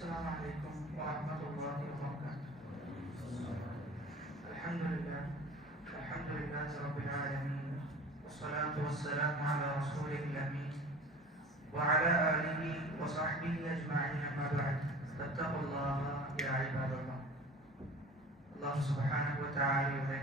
السلام عليكم ورحمة الله وبركاته. الحمد لله رب العالمين، والصلاة والسلام على رسوله الأمين وعلى آله وصحبه أجمعين. أما بعد، فاتقوا الله يا عباد الله. الله سبحانه وتعالى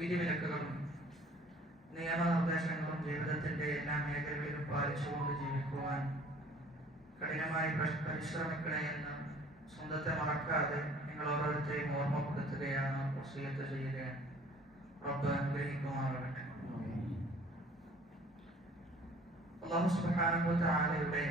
വിധിവിലക്കുകളും നിയമനിർദ്ദേശങ്ങളും ജീവിതത്തിന്റെ എല്ലാ മേഖലകളിലും പാലിച്ചുകൊണ്ട് ജീവിക്കുവാൻ കഠിനമായി പരിശ്രമിക്കണേ എന്ന് സ്വന്തത്തെ മറക്കാതെ നിങ്ങൾ ഓരോരുത്തരെയും ഓർമ്മപ്പെടുത്തുകയാണ്, വസിയത്ത് ചെയ്യുകയാണ്. റബ്ബ് അനുഗ്രഹിക്കുമാറാകട്ടെ. അല്ലാഹു സുബ്ഹാനഹു വ തആലയുടെ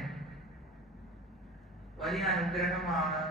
വലിയ അനുഗ്രഹമാണ്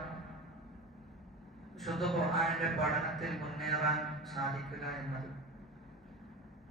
വിശുദ്ധ ഖുർആനിന്റെ പഠനത്തിൽ മുന്നേറാൻ സാധിക്കുക എന്നത്.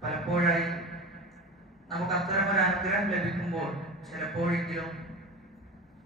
പലപ്പോഴായി നമുക്ക് അത്തരമൊരു അനുഗ്രഹം ലഭിക്കുമ്പോൾ ചിലപ്പോഴെങ്കിലും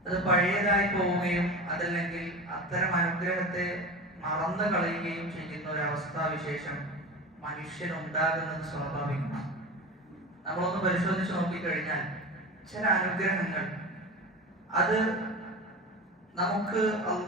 അത് പഴയതായി പോവുകയും അതല്ലെങ്കിൽ അത്തരം അനുഗ്രഹത്തെ മറന്നു കളയുകയും ചെയ്യുന്ന ഒരു അവസ്ഥാവിശേഷം മനുഷ്യനുണ്ടാകുന്നത് സ്വാഭാവികമാണ്. നമ്മളൊന്ന് പരിശോധിച്ച് നോക്കിക്കഴിഞ്ഞാൽ ചില അനുഗ്രഹങ്ങൾ അത്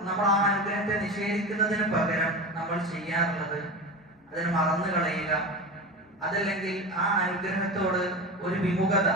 നമ്മൾ ആ അനുഗ്രഹത്തെ നിഷേധിക്കുന്നതിന് പകരം നമ്മൾ ചെയ്യാറുള്ളത് അതിനെ മറന്നു കളയുക, അതല്ലെങ്കിൽ ആ അനുഗ്രഹത്തോട് ഒരു വിമുഖത,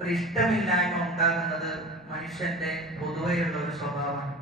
ഒരു ഇഷ്ടമില്ലായ്മ ഉണ്ടാകുന്നത് മനുഷ്യന്റെ പൊതുവെയുള്ള ഒരു സ്വഭാവമാണ്.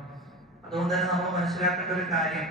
അതുകൊണ്ട് തന്നെ നമ്മൾ മനസ്സിലാക്കേണ്ട ഒരു കാര്യം,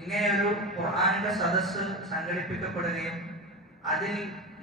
ഇങ്ങനെയൊരു ഖുർആനിന്റെ സദസ്സ് സംഘടിപ്പിക്കപ്പെടുകയും അതിൽ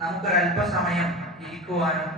നമുക്കൊരല്പസമയം ഇരിക്കുവാനും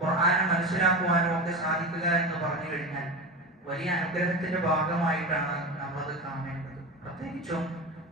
ഖുർആനെ മനസ്സിലാക്കുവാനും ഒക്കെ സാധിക്കുക എന്ന് പറഞ്ഞു കഴിഞ്ഞാൽ വലിയ അനുഗ്രഹത്തിന്റെ ഭാഗമായിട്ടാണ് നമ്മളത് കാണേണ്ടത്. പ്രത്യേകിച്ചും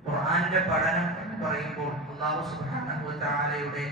ഖുർആനിന്റെ പഠനം എന്ന് പറയുമ്പോൾ അല്ലാഹു സുബ്ഹാനഹു വ തആലയുടെ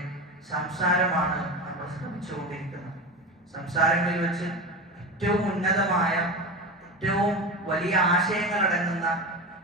സംസാരമാണ് നമ്മൾ ശ്രമിച്ചുകൊണ്ടിരിക്കുന്നത്. സംസാരങ്ങളിൽ വെച്ച് ഏറ്റവും ഉന്നതമായ, ഏറ്റവും വലിയ ആശയങ്ങൾ അടങ്ങുന്ന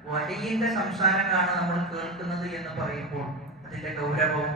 വഹയിന്റെ സംസാരങ്ങളാണ് നമ്മൾ കേൾക്കുന്നത് എന്ന് പറയുമ്പോൾ അതിന്റെ ഗൗരവവും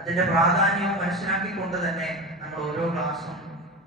അതിന്റെ പ്രാധാന്യവും മനസ്സിലാക്കിക്കൊണ്ട് തന്നെ നമ്മൾ ഓരോ ക്ലാസ്സും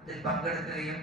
അതിൽ പങ്കെടുക്കുകയും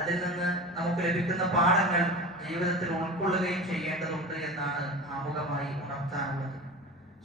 അതിൽ നിന്ന് നമുക്ക് ലഭിക്കുന്ന പാഠങ്ങൾ ജീവിതത്തിൽ ഉൾക്കൊള്ളുകയും ചെയ്യേണ്ടതുണ്ട് എന്നാണ് ആമുഖമായി ഉണർത്താനുള്ളത്.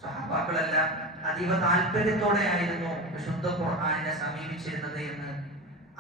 സ്വഹാബാക്കളെല്ലാം അതീവ താല്പര്യത്തോടെ ആയിരുന്നു വിശുദ്ധ ഖുർആനിനെ സമീപിച്ചിരുന്നത് എന്ന്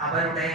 അവരുടെ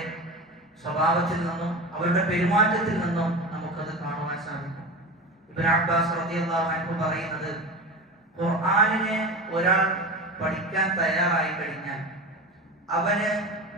സ്വഭാവത്തിൽ നിന്നും അവരുടെ പെരുമാറ്റത്തിൽ നിന്നും നമുക്കത് കാണുവാൻ സാധിക്കും. ഇബ്നു അബ്ബാസ് റളിയല്ലാഹു അൻഹു പറയുന്നത്, ഖുർആനിനെ ഒരാൾ പഠിക്കാൻ തയ്യാറായി കഴിഞ്ഞാൽ അവന്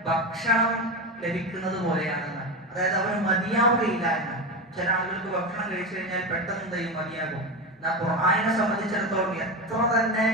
ഭക്ഷണം ലഭിക്കുന്നത് പോലെയാണ്. അതായത് അവന് മതിയാവുകയില്ല എന്ന്. ചില ആളുകൾക്ക് ഭക്ഷണം കഴിച്ചു കഴിഞ്ഞാൽ പെട്ടെന്ന് മതിയാകും. എന്നാൽ ഖുർആനിനെ സംബന്ധിച്ചിടത്തോളം എത്ര തന്നെ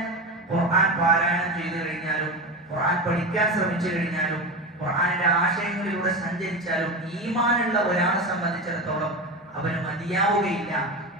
ഖുർആൻ പാരായണം ചെയ്തു കഴിഞ്ഞാലും, ഖുർആൻ പഠിക്കാൻ ശ്രമിച്ചു കഴിഞ്ഞാലും, ഖുർആനിന്റെ ആശയങ്ങളിലൂടെ സഞ്ചരിച്ചാലും ഈമാനുള്ള ഒരാളെ സംബന്ധിച്ചിടത്തോളം അവന് മതിയാവുകയില്ല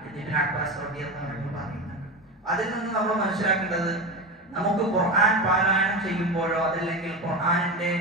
എന്ന് ഇബ്നു അബ്ബാസ് റളിയല്ലാഹു അൻഹു പറയുന്നുണ്ട്. അതിൽ നിന്ന് നമ്മൾ മനസ്സിലാക്കേണ്ടത്, നമുക്ക് ഖുർആൻ പാരായണം ചെയ്യുമ്പോഴോ അതല്ലെങ്കിൽ ഖുർആനിന്റെ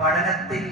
പഠനത്തിൽ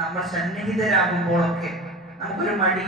നമ്മൾ സന്നിഹിതരാകുമ്പോഴൊക്കെ നമുക്കൊരു മടി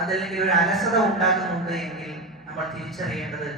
അതല്ലെങ്കിൽ ഒരു അലസത ഉണ്ടാകുന്നുണ്ട് എങ്കിൽ നമ്മൾ തിരിച്ചറിയേണ്ടത്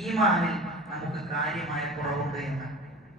ഈമാനിൽ നമുക്ക് കാര്യമായ കുറവുണ്ട് എന്ന്.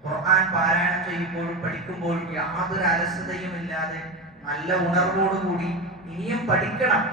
ഖുർആൻ പാരായണം ചെയ്യുമ്പോഴും പഠിക്കുമ്പോഴും യാതൊരു അലസതയും ഇല്ലാതെ നല്ല ഉണർവോടുകൂടി ഇനിയും പഠിക്കണം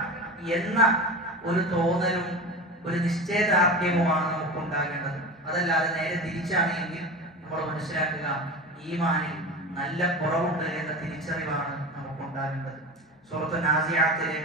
എന്ന ഒരു തോന്നലും ഒരു നിശ്ചയദാർഢ്യവുമാണ് നമുക്ക് ഉണ്ടാകേണ്ടത്. അതല്ലാതെ നേരെ തിരിച്ചാണ് എങ്കിൽ നമ്മൾ മനസ്സിലാക്കുക ഈമാനിൽ നല്ല കുറവുണ്ട് എന്ന തിരിച്ചറിവാണ് നമുക്ക് ഉണ്ടാകേണ്ടത്. സൂറത്ത് നാസിയാത്തിലെ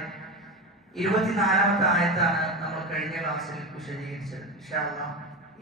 24-ാമത്തെ ആയത്താണ് നമ്മൾ കഴിഞ്ഞ ക്ലാസ്സിൽ വിശദീകരിച്ചത്. ഇൻഷാ അല്ലാഹ്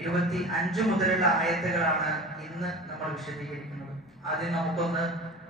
25 മുതലുള്ള ആയത്തുകളാണ് ഇന്ന് നമ്മൾ വിശദീകരിക്കുന്നത്. ആദ്യം നമുക്കൊന്ന്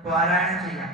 പാരായണം ചെയ്യാം.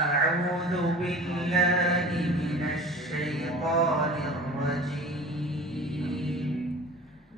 അഊദു ബില്ലാഹി മിനശ് ശൈത്വാനിർ റജീം.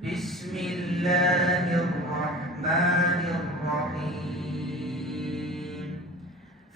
ബിസ്മില്ലാഹിർ റഹ്മാനിർ റഹീം.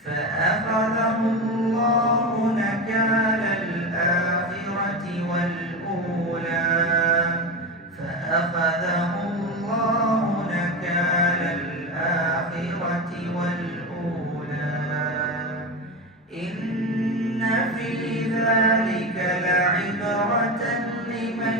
فأخذه الله نكال الآخرة والأولى. فأخذه الله نكال الآخرة والأولى. إن في ذلك لعبرة لمن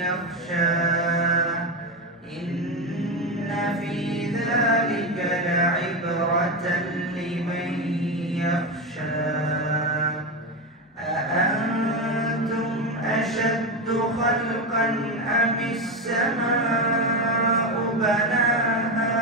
يخشى. إن في ذلك لعبرة لمن يخشى. أأنتم أشد خلقا أم السماء بناها.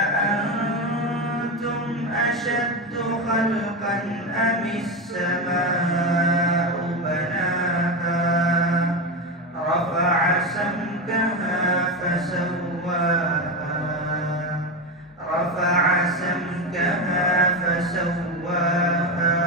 أأنتم أشد خلقا أم السماء بناها رفع سمكها فسواها رفع سمكها فسواها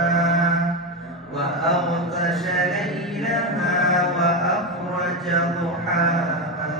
وأغطش ليلها وأخرج ضحاها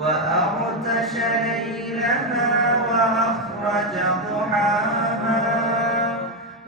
وأغطش ليلها وأخرج ضحاها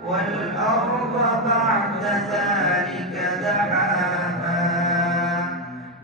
والأرض بعد ذلك دحاها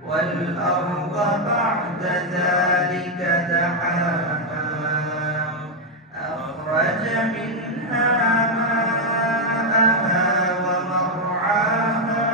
والأرض بعد ذلك دحاها أخرج منها ماءها ومرعاها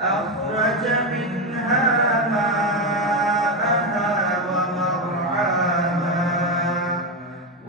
أخرج منها ماءها ومرعاها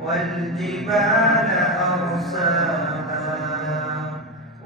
والجبال أرساها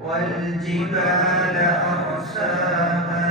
والجبال أرساها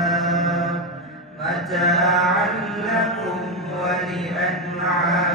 متاعا لكم ولأنعامكم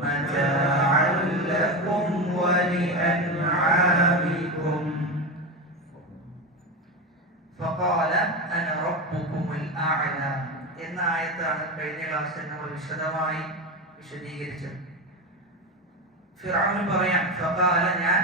متاعا لكم ولأنعامكم فقال أنا ربكم الأعلى എന്ന ആയത്താണ് കഴിഞ്ഞ ക്ലാസ്സിൽ നമ്മൾ വിശദമായി വിശദീകരിച്ചത്. ഫിർഔൻ പറയാൻ ഫഖാല ഞാൻ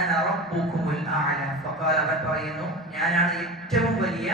അന റബ്ബുകുമുൽ അഅല ഫഖാല അവൻ പറയുന്നു ഞാനാണ് ഏറ്റവും വലിയ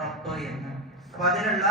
റബ്ബ് എന്ന്. അപ്പോൾ അതിനുള്ള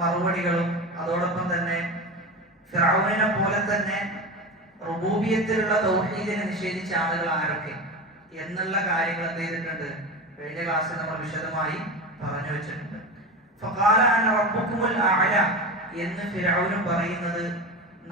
മറുപടികളും അതോടൊപ്പം തന്നെ ഫിർഔനിനെ പോലെ തന്നെ റുബൂബിയത്തിലുള്ള തൗഹീദിനെ നിഷേധിച്ച ആളുകൾ ആരൊക്കെ എന്നുള്ള കാര്യങ്ങൾ എന്ത് ചെയ്തിട്ടുണ്ട് കഴിഞ്ഞ ക്ലാസ്സിൽ നമ്മൾ വിശദമായി പറഞ്ഞു വെച്ചിട്ടുണ്ട്. ഫഖാല അന റബ്ബുകുമുൽ അഅല എന്ന് ഫിർഔൻ പറയുന്നത്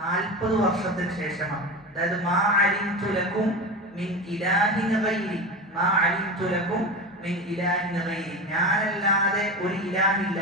40 വർഷത്തിന് ശേഷമാണ്. അതായത് മാ അലിംതു ലക്കും മിൻ ഇലാഹിൻ ഗൈരി മാ അലിംതു ലക്കും മിൻ ഇലാഹിൻ ഗൈരി ഞാനല്ലാതെ ഒരു ഇലാഹില്ല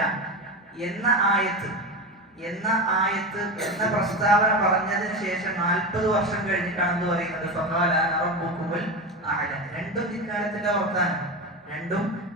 എന്ന ആയത്ത് എന്ന പ്രസ്താവന പറഞ്ഞതിന് ശേഷം 40 വർഷം കഴിഞ്ഞിട്ടാണ് എന്ന് പറയുന്നത് ഫഖാല അന റബ്ബുകുമുൽ അഅല. രണ്ടും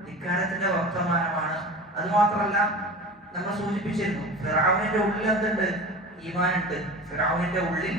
ധിക്കാരത്തിന്റെ വർത്തമാനമാണ്. അത് മാത്രമല്ല നമ്മൾ സൂചിപ്പിച്ചിരുന്നു ഫിർഔനിന്റെ ഉള്ളിൽ എന്തുണ്ട്? ഈമാനുണ്ട്. ഫിർഔനിന്റെ ഉള്ളിൽ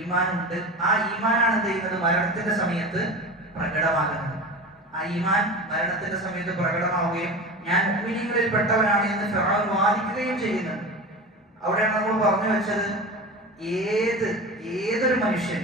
ഈമാനുണ്ട്. ആ ഈമാനാണ് എന്ത് ചെയ്യുന്നത്? മരണത്തിന്റെ സമയത്ത് പ്രകടമാകുന്നത്. ആ ഈമാൻ മരണത്തിന്റെ സമയത്ത് പ്രകടമാവുകയും ഞാൻ മുഅ്മിനീങ്ങളിൽ പെട്ടവനാണ് എന്ന് ഫിർഔൻ വാദിക്കുകയും ചെയ്യുന്നുണ്ട്. അവിടെയാണ് നമ്മൾ പറഞ്ഞു വെച്ചത് ഏതൊരു മനുഷ്യൻ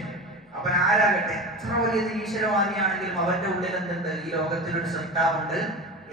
അവൻ ആരാകട്ടെ എത്ര വലിയ ഈശ്വരവാദിയാണെങ്കിലും അവന്റെ ഉള്ളിൽ എന്തുണ്ട്? ഈ ലോകത്തിലൊരു സൃഷ്ടാവുണ്ട്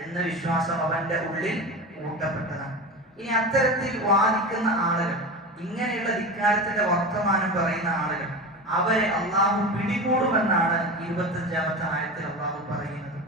എന്ന വിശ്വാസം അവന്റെ ഉള്ളിൽ ഊട്ടപ്പെട്ടതാണ്. ഇനി അത്തരത്തിൽ വാദിക്കുന്ന ആളുകൾ, ഇങ്ങനെയുള്ള ധിക്കാരത്തിന്റെ വർത്തമാനം പറയുന്ന ആളുകൾ, അവരെ അള്ളാഹു പിടികൂടുമെന്നാണ് 25-ാമത്തെ ആയത്തിൽ അള്ളാഹു പറയുന്നത്.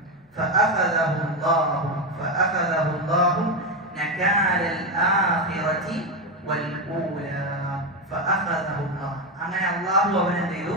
അങ്ങനെ അള്ളാഹു അവനെ എന്ത് ചെയ്തു?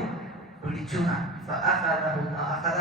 പിടിച്ചു.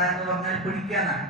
എന്ന് പറഞ്ഞാൽ പിടിക്കാന്നാണ്.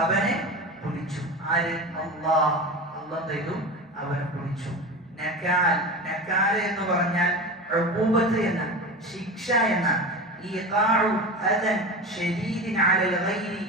അവനെ പിടിച്ചു. ആര്? അള്ളാഹ്. അള്ളാഹ് ചെയ്തു അവനെ പിടിച്ചു. നക്കാൽ എന്ന് പറഞ്ഞാൽ ഉഖൂബത്ത് എന്നാണ്, ശിക്ഷ എന്നാണ്. ഈഖാഉ അദൻ ശദീദിൻ അലൽ ഗൈരി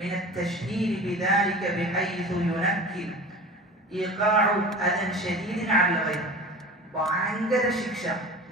മിന അത്തശ്ഹീർ ബിദാലിക ബിഹൈസു യുനക്കിൽ. ഈഖാഉ അദൻ ശദീദിൻ അലൽ ഗൈരി ഭയങ്കര ശിക്ഷ.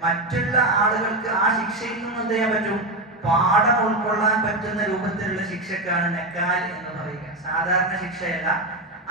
മറ്റുള്ള ആളുകൾക്ക് ആ ശിക്ഷയിൽ നിന്ന് എന്ത് ചെയ്യാൻ പറ്റും? പാഠം ഉൾക്കൊള്ളാൻ പറ്റുന്ന രൂപത്തിലുള്ള ശിക്ഷക്കാണ് നക്കാൽ എന്ന് പറയുക. സാധാരണ ശിക്ഷയല്ല.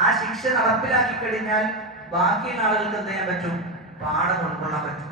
ആ ശിക്ഷ നടപ്പിലാക്കി കഴിഞ്ഞാൽ ബാക്കിയുള്ള ആളുകൾക്ക് എന്ത് ചെയ്യാൻ പറ്റും? പാഠം ഉൾക്കൊള്ളാൻ പറ്റും.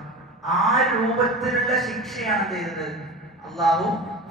ആ രൂപത്തിലുള്ള ശിക്ഷയാണ് എന്ത് ചെയ്തത്? അള്ളാഹു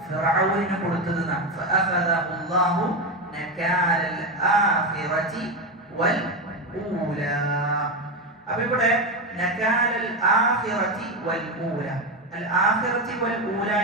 ഫിർഔനിന് കൊടുത്തത്. അപ്പൊ ഇവിടെ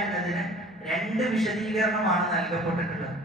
എന്നതിന് 2 വിശദീകരണമാണ് നൽകപ്പെട്ടിട്ടുള്ളത്.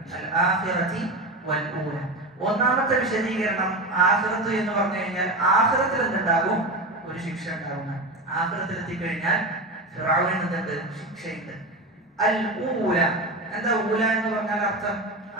ഒന്നാമത്തെ വിശദീകരണം ആഖിറത്ത് എന്ന് പറഞ്ഞു കഴിഞ്ഞാൽ ആഖിറത്തിൽ എന്തുണ്ടാകും? ഒരു ശിക്ഷ ഉണ്ടാകും. ആഖിറത്തിൽ എത്തിക്കഴിഞ്ഞാൽ ഫിർഔനിന് എന്തുണ്ട്? ശിക്ഷയുണ്ട്. അൽ ഊല എന്താ? ഊല എന്ന് പറഞ്ഞാൽ അർത്ഥം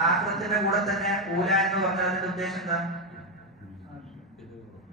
ആഖിറത്തിന്റെ കൂടെ തന്നെ ഊല എന്ന് പറഞ്ഞാൽ അതിന്റെ ഉദ്ദേശം എന്താ?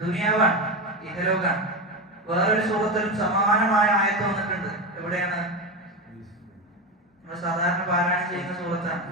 ദുനിയാവാണ്, ഇഹലോകാണ്. വേറൊരു സൂറത്തിലും സമാനമായ ആയത്ത് വന്നിട്ടുണ്ട്. എവിടെയാണ്? നമ്മൾ സാധാരണ പാരായണം ചെയ്യുന്ന സൂറത്താണ്.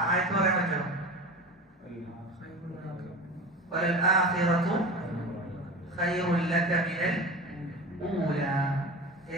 ആയത്ത് പറയാൻ പറ്റുമോ?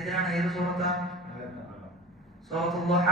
ഏതിനാണ്? ഏത് സൂറത്താ? സൂറത്തുൽ ദുഹ.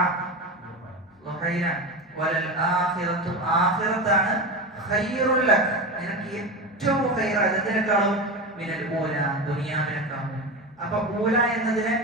ദുഹയിലാണ്. വലൽ ആഖിറത്തു, ആഖിറത്താണ് ഖൈറുൽ ലക, നിനക്ക് ഏറ്റവും ഖൈറായത് എന്തിനേക്കാളും മിനൽ ഊല, ദുനിയാവിനേക്കാളും. അപ്പൊ ഊല എന്നതിനെ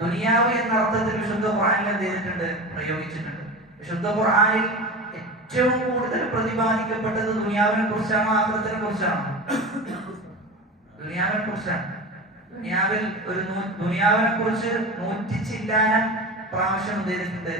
ദുനിയാവ് എന്ന അർത്ഥത്തിൽ വിശുദ്ധ ഖുർആനിൽ എന്ത് ചെയ്തിട്ടുണ്ട്? പ്രയോഗിച്ചിട്ടുണ്ട്. വിശുദ്ധ ഖുർആനിൽ ഏറ്റവും കൂടുതൽ പ്രതിപാദിക്കപ്പെട്ടത് ദുനിയാവിനെ കുറിച്ചാണോ ആഖിറത്തിനെ കുറിച്ചാണോ? ദുനിയാവിനെ കുറിച്ചാണ്. ദുനിയാവിനെ കുറിച്ച് 100 ചില്ലാനം പ്രാവശ്യം എന്ത് ചെയ്തിട്ടുണ്ട്?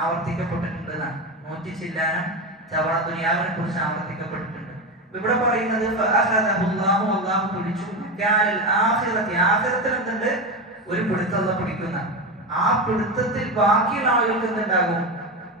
ആവർത്തിക്കപ്പെട്ടിട്ടുണ്ട് എന്നാണ്. 100 ചില്ലാനം തവണ ദുനിയാവിനെ കുറിച്ച് ആവർത്തിക്കപ്പെട്ടിട്ടുണ്ട്. ഇവിടെ പറയുന്നത് അല്ലാഹു പിടിച്ചു. ആഖിറത്തിൽ എന്തുണ്ട്? ഒരു പിടുത്തം പിടിക്കുന്ന ആ പിടുത്തത്തിൽ ബാക്കിയുള്ള ആളുകൾക്ക് എന്തുണ്ടാകും?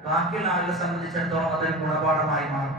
ബാക്കിയുള്ള ആളുകളെ സംബന്ധിച്ചിടത്തോളം അതൊരു ഗുണപാഠമായി മാറും.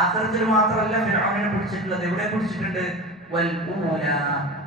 ആഖിറത്തിൽ മാത്രമല്ല ഫിർഔനെ പിടിച്ചിട്ടുള്ളത്. എവിടെ പിടിച്ചിട്ടുണ്ട്? വൽ ഊല,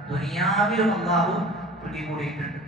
ദുനിയാവിലും അല്ലാഹു പിടികൂടിയിട്ടുണ്ട്.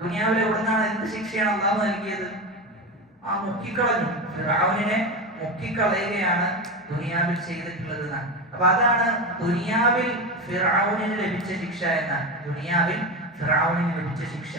ദുനിയാവിൽ എവിടുന്നാണ്? എന്ത് ശിക്ഷയാണ് അല്ലാഹു നൽകിയത്? ആ മുക്കിക്കളഞ്ഞു. ഫിർഔനെ മുക്കിക്കളയുകയാണ് ദുനിയാവിൽ ചെയ്തിട്ടുള്ളത് എന്നാണ്. അപ്പൊ അതാണ് ദുനിയാവിൽ ഫിർഔനിന് ലഭിച്ച ശിക്ഷ എന്നാണ്. ദുനിയാവിൽ ഫിർഔനിന് ലഭിച്ച ശിക്ഷ,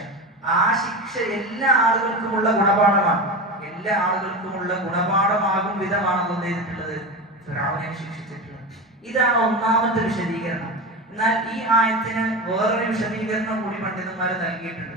ആ ശിക്ഷ എല്ലാ ആളുകൾക്കുമുള്ള ഗുണപാഠമാണ്. എല്ലാ ആളുകൾക്കുമുള്ള ഗുണപാഠമാകും വിധമാണ് എന്ത് ചെയ്തിട്ടുള്ളത്? ഫിർഔനെ ശിക്ഷിച്ചിട്ടുള്ളത്. ഇതാണ് ഒന്നാമത്തെ വിശദീകരണം. എന്നാൽ ഈ ആയത്തിന് വേറൊരു വിശദീകരണം കൂടി പണ്ഡിതന്മാർ നൽകിയിട്ടുണ്ട്.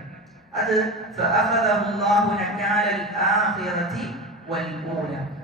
അത്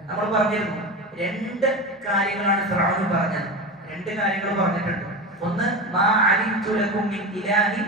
നമ്മൾ പറഞ്ഞിരുന്നു, 2 കാര്യങ്ങളാണ് ഫിർഔൻ പറഞ്ഞത്. 2 കാര്യങ്ങൾ പറഞ്ഞിട്ടുണ്ട്. ഒന്ന് മാ അലിംതു ലക്കും മിൻ ഇലാഹിൻ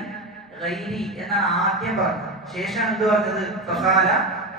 ഗൈരി എന്നാണ് ആദ്യം പറഞ്ഞത്. ശേഷം എന്ത് പറഞ്ഞത്? ഫഖാല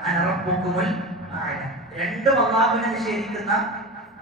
അന റബ്ബുകുമുൽ അഅല. 2 അല്ലാഹുവിനെ നിഷേധിക്കുന്ന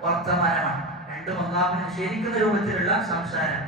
വർത്തമാനമാണ്. 2 അല്ലാഹുവിനെ നിഷേധിക്കുന്ന രൂപത്തിലുള്ള സംസാരം.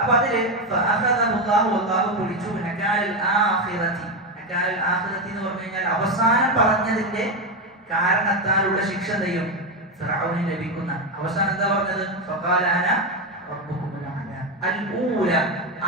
അപ്പൊ അതില് അല്ലാഹു പിടിച്ചു. നകാലൽ ആഖിറതി, നകാലൽ ആഖിറതി എന്ന് പറഞ്ഞു കഴിഞ്ഞാൽ അവസാനം പറഞ്ഞതിന്റെ കാരണത്താലുള്ള ശിക്ഷ ചെയ്യും ഫിർഔനിന് ലഭിക്കുന്ന. അവസാനം എന്താ പറഞ്ഞത്? ഫഖാല അന റബ്ബുകുമുൽ അഅല. അൽ ഊല,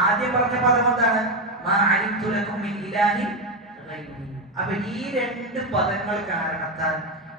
ആദ്യം പറഞ്ഞ പദം എന്താണ്? മാ അലിംതു ലക്കും മിൻ ഇലാഹിൻ ഗൈരി. അപ്പൊ ഈ 2 പദങ്ങൾ കാരണത്താൽ,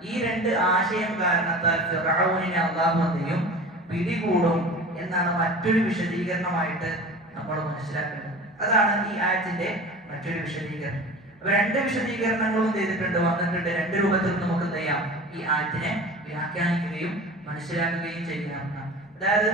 ഈ 2 ആശയം കാരണത്താൽ ഫിർഔനിനെ അല്ലാഹു എന്തെയും പിടികൂടും എന്നാണ് മറ്റൊരു വിശദീകരണമായിട്ട് നമ്മൾ മനസ്സിലാക്കേണ്ടത്. അതാണ് ഈ ആയത്തിന്റെ മറ്റൊരു വിശദീകരണം. അപ്പൊ 2 വിശദീകരണങ്ങളും ചെയ്തിട്ടുണ്ട്, വന്നിട്ടുണ്ട്. 2 രൂപത്തിൽ നമുക്ക് എന്ത് ചെയ്യാം? ഈ ആയത്തിനെ വ്യാഖ്യാനിക്കുകയും മനസ്സിലാക്കുകയും ചെയ്യാവുന്നതാണ്. അതായത്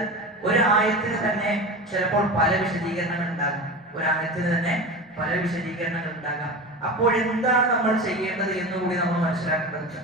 ഒരു ആയത്തിന് തന്നെ ചിലപ്പോൾ പല വിശദീകരണങ്ങൾ ഉണ്ടാകാം. ഒരു ആയത്തിന് തന്നെ പല വിശദീകരണങ്ങൾ ഉണ്ടാകാം. അപ്പോൾ എന്താണ് നമ്മൾ ചെയ്യേണ്ടത് എന്നുകൂടി നമ്മൾ മനസ്സിലാക്കേണ്ടത്.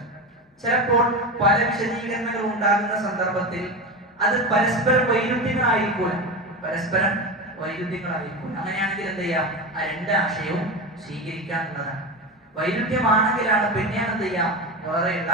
ചിലപ്പോൾ പല വിശദീകരണങ്ങൾ ഉണ്ടാകുന്ന സന്ദർഭത്തിൽ അത് പരസ്പരം വൈരുദ്ധ്യങ്ങളായിരിക്കും. പരസ്പരം വൈരുദ്ധ്യങ്ങളായിരിക്കും. അങ്ങനെയാണെങ്കിൽ എന്ത് ചെയ്യാം? ആ 2 ആശയവും സ്വീകരിക്കാനുള്ളതാണ്. വൈരുദ്ധ്യമാണെങ്കിലാണ് പിന്നെ എന്ത് ചെയ്യാം? വേറെയുള്ള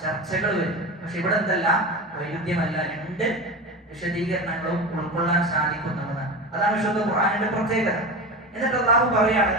ചർച്ചകൾ വരും. പക്ഷെ ഇവിടെ എന്തല്ല, വൈരുദ്ധ്യമല്ല, 2 വിശദീകരണങ്ങളും ഉൾക്കൊള്ളാൻ സാധിക്കുന്നതാണ്. അതാണ് വിശുദ്ധ ഖുർആനിന്റെ പ്രത്യേകത. എന്നിട്ട് അല്ലാഹു പറയാണ്,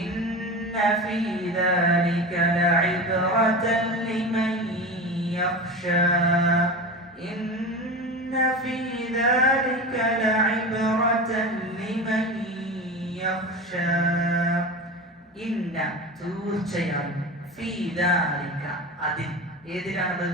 ഇന്ന ഫീ ദാലിക ലഇബ്റതൻ ലിമൻ യഖ്ശാ, ഇന്ന ഫീ ദാലിക ലഇബ്റതൻ ലിമൻ യഖ്ശാ. ഇന്ന, തീർച്ചയായും, ഫീ ദാലിക, അതിൽ, ഏതിലാണത്?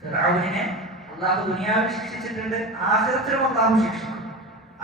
ഫിർഔനിനെ അല്ലാഹു ദുനിയാവിൽ ശിക്ഷിച്ചിട്ടുണ്ട്, ആഖിറത്തിലും അല്ലാഹു ശിക്ഷിക്കും.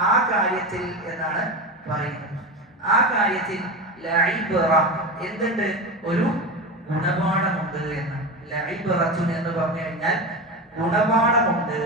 ആ കാര്യത്തിൽ എന്നാണ് പറയുന്നത്. ആ കാര്യത്തിൽ ലഇബ്റ, എന്തുണ്ട്? ഒരു ഗുണപാഠമുണ്ട് എന്നാണ്. ലഇബ്റത്തുൻ എന്ന് പറഞ്ഞു കഴിഞ്ഞാൽ ഗുണപാഠമുണ്ട്.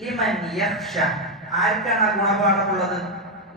ലിമൻ യഖ്ശ, ആർക്കാണ് ആ ഗുണപാഠമുള്ളത്?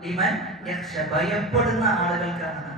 ലിമൻ യഖ്ശ, ഭയപ്പെടുന്ന ആളുകൾക്കാണ്,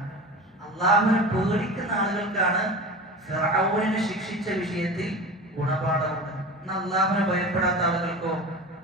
അല്ലാഹുവിനെ പേടിക്കുന്ന ആളുകൾക്കാണ് ഫിർഔനിനെ ശിക്ഷിച്ച വിഷയത്തിൽ ഗുണപാഠമുണ്ട്. എന്നാൽ അല്ലാഹുവിനെ ഭയപ്പെടാത്ത ആളുകൾക്കോ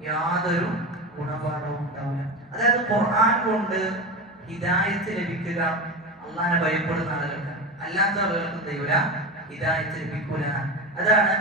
യാതൊരു ഗുണപാഠവും ഉണ്ടാവില്ല. അതായത് ഖുർആൻ കൊണ്ട് ഹിദായത്ത് ലഭിക്കുക അല്ലാഹുവിനെ ഭയപ്പെടുന്ന ആളുകൾക്ക്, അല്ലാത്ത ആളുകൾക്ക് എന്തെയ്യൂല, ഹിദായത്ത് ലഭിക്കൂല. അതാണ്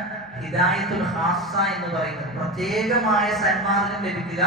ഹിദായത്തുൽ ഖാസ്സ എന്ന് പറയുന്നത്. പ്രത്യേകമായ സന്മാർഗം ലഭിക്കുക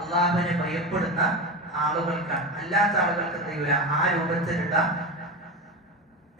അല്ലാഹുവിനെ ഭയപ്പെടുന്ന ആളുകൾക്കാണ്. അല്ലാത്ത ആളുകൾക്ക് എന്തെയ്യൂല, ആ രൂപത്തിലുള്ള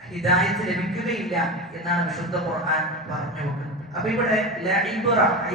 ഹിദായത്ത് ലഭിക്കുകയില്ല എന്നാണ് വിശുദ്ധ ഖുർആൻ പറഞ്ഞു വെക്കുന്നത്. അപ്പൊ ഇവിടെ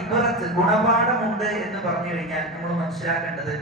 ഇബറത്ത്, ഗുണപാഠമുണ്ട് എന്ന് പറഞ്ഞു കഴിഞ്ഞാൽ നമ്മൾ മനസ്സിലാക്കേണ്ടത്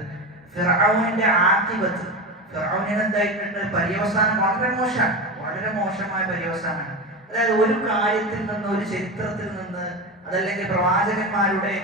ഫിർഔനിന്റെ ആഖിബത്ത്, ഫിർഔനിന് എന്തായിട്ടുണ്ട്? പര്യവസാനം വളരെ മോശമാണ്, വളരെ മോശമായ പര്യവസാനമാണ്. അതായത് ഒരു കാര്യത്തിൽ നിന്ന്, ഒരു ചരിത്രത്തിൽ നിന്ന്, അതല്ലെങ്കിൽ പ്രവാചകന്മാരുടെ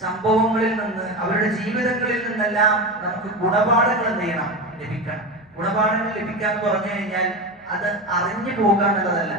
സംഭവങ്ങളിൽ നിന്ന്, അവരുടെ ജീവിതങ്ങളിൽ നിന്നെല്ലാം നമുക്ക് ഗുണപാഠങ്ങൾ എന്ത് ചെയ്യണം? ലഭിക്കണം. ഗുണപാഠങ്ങൾ ലഭിക്കാന്ന് പറഞ്ഞു കഴിഞ്ഞാൽ അത് അറിഞ്ഞു പോകുക എന്നുള്ളതല്ല,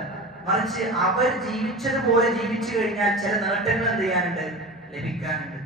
മറിച്ച് അവർ ജീവിച്ചതുപോലെ ജീവിച്ചു കഴിഞ്ഞാൽ ചില നേട്ടങ്ങൾ എന്ത് ചെയ്യാനുണ്ട്? ലഭിക്കാനുണ്ട്.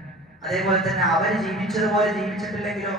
അതേപോലെ തന്നെ അവർ ജീവിച്ചതുപോലെ ജീവിച്ചിട്ടില്ലെങ്കിലോ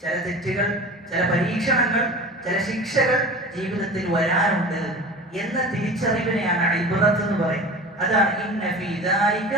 ചില തെറ്റുകൾ, ചില പരീക്ഷണങ്ങൾ, ചില ശിക്ഷകൾ ജീവിതത്തിൽ വരാനുണ്ട് എന്ന തിരിച്ചറിവിനെയാണ് ഇബ്റത്ത് എന്ന് പറയുന്നത്. അതാണ് ഇന്ന ഫീ ദാലിക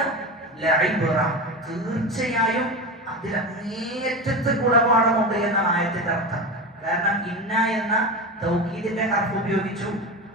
ലഇബ്റ, തീർച്ചയായും അതിൽ അങ്ങേയറ്റത്തെ ഗുണപാഠമുണ്ട് എന്നാണ് ആയത്തിന്റെ അർത്ഥം. കാരണം ഇന്ന എന്ന തൗക്കീദിന്റെ ഹർഫ് ഉപയോഗിച്ചു.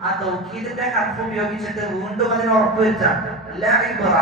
ആ തൗക്കീദിന്റെ ഹർഫ് ഉപയോഗിച്ചിട്ട് വീണ്ടും അതിന് ഉറപ്പുവരുത്താം ലഇബ്റ,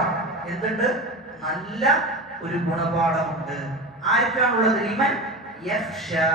എന്തുണ്ട്? നല്ല ഒരു ഗുണപാഠമുണ്ട്. ആർക്കാണുള്ളത്? ലിമൻ യഖ്ശാ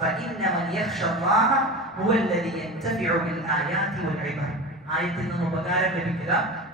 ഫഇന്നമൻ യഖ്ശല്ലാഹ ഹുവല്ലദീ യൻതഫിഉ ബിൽ ആയാതി വൽ ഇബർ. ആയത്തിൽ നിന്ന് ഉപകാരം ലഭിക്കുക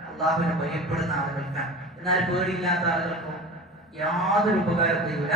അല്ലാഹുവിനെ ഭയപ്പെടുന്ന ആളുകൾക്കാണ്. എന്നാൽ പേടിയില്ലാത്ത ആളുകൾക്കോ യാതൊരു ഉപകാരം ചെയ്യൂല,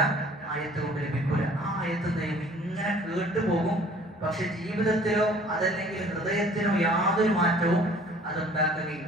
ആയത്ത് കൊണ്ട് ലഭിക്കൂല. ആ ആയത്ത് ഇങ്ങനെ കേട്ടുപോകും, പക്ഷെ ജീവിതത്തിലോ അതല്ലെങ്കിൽ ഹൃദയത്തിനോ യാതൊരു മാറ്റവും അതുണ്ടാക്കുകയില്ല.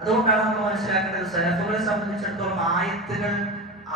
അതുകൊണ്ടാണ് നമ്മൾ മനസ്സിലാക്കേണ്ടത്, സലഫുകളെ സംബന്ധിച്ചിടത്തോളം ആയത്തുകൾ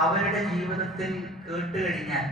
അവരുടെ ജീവിതത്തിൽ കേട്ടുകഴിഞ്ഞാൽ,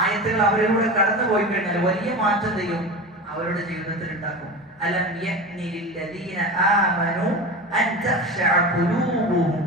ആയത്തുകൾ അവരിലൂടെ കടന്നു പോയി കഴിഞ്ഞാൽ വലിയ മാറ്റം ചെയ്യും അവരുടെ ജീവിതത്തിൽ ഉണ്ടാക്കും. അലം യഅ്നി ലില്ലദീന ആമനൂ അൻ തഖ്ശഅ ഖുലൂബുഹും.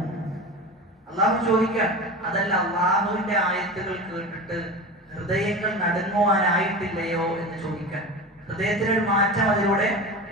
അല്ലാഹു ചോദിക്കാൻ, അതല്ല അല്ലാഹുവിന്റെ ആയത്തുകൾ കേട്ടിട്ട് ഹൃദയങ്ങൾ നടുങ്ങുവാനായിട്ടില്ലയോ എന്ന് ചോദിക്കാൻ, ഹൃദയത്തിനൊരു മാറ്റം അതിലൂടെ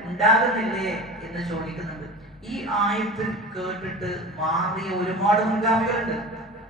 ഉണ്ടാകുന്നില്ലേ എന്ന് ചോദിക്കുന്നുണ്ട്. ഈ ആയത്ത് കേട്ടിട്ട് മാറിയ ഒരുപാട് മുൻഗാമികളുണ്ട്,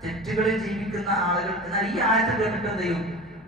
തെറ്റുകളിൽ ജീവിക്കുന്ന ആളുകൾ. എന്നാൽ ഈ ആയത്ത് കേട്ടിട്ട് എന്ത് ചെയ്യും?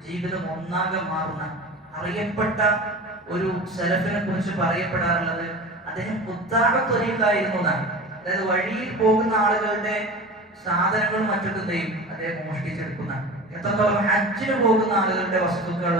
ജീവിതം ഒന്നാകെ മാറുന്ന അറിയപ്പെട്ട ഒരു സലഫിനെ കുറിച്ച് പറയപ്പെടാറുള്ളത്, അദ്ദേഹം ത്വരീഖായിരുന്നു എന്നാണ്. അതായത് വഴിയിൽ പോകുന്ന ആളുകളുടെ സാധനങ്ങളും മറ്റൊക്കെ എന്ത് ചെയ്യും? അദ്ദേഹം മോഷ്ടിച്ചെടുക്കുന്ന. എത്രത്തോളം ഹജ്ജിന് പോകുന്ന ആളുകളുടെ വസ്തുക്കൾ,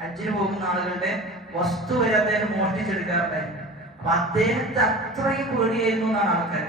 ഹജ്ജിന് പോകുന്ന ആളുകളുടെ വസ്തു വരെ അദ്ദേഹം മോഷ്ടിച്ചെടുക്കാറുണ്ടായിരുന്നു. അപ്പൊ അദ്ദേഹത്തെ അത്രയും പേടിയായിരുന്നു എന്നാണ് ആൾക്കാർ.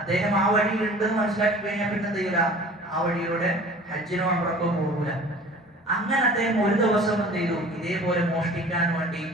അദ്ദേഹം ആ വഴിയിലുണ്ടെന്ന് മനസ്സിലാക്കി കഴിഞ്ഞാൽ പിന്നെ എന്ത് ചെയ്യൂല? ആ വഴിയിലൂടെ ഹജ്ജിനോ അമ്പറക്കോ പോകൂല. അങ്ങനെ അദ്ദേഹം ഒരു ദിവസം എന്ത് ചെയ്തു? ഇതേപോലെ മോഷ്ടിക്കാൻ വേണ്ടി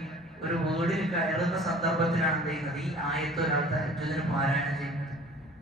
ഒരു വീടിൽ കയറുന്ന സന്ദർഭത്തിലാണ് എന്ത് ചെയ്യുന്നത്? ഈ ആയത്ത് ഒരാൾ തഹജ്ജുദിന് പാരായണം ചെയ്യുന്നത്.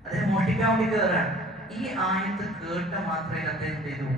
അദ്ദേഹം മോഷ്ടിക്കാൻ വേണ്ടി കയറാണ്. ഈ ആയത്ത് കേട്ട മാത്രമേ അദ്ദേഹം എന്ത് ചെയ്തു?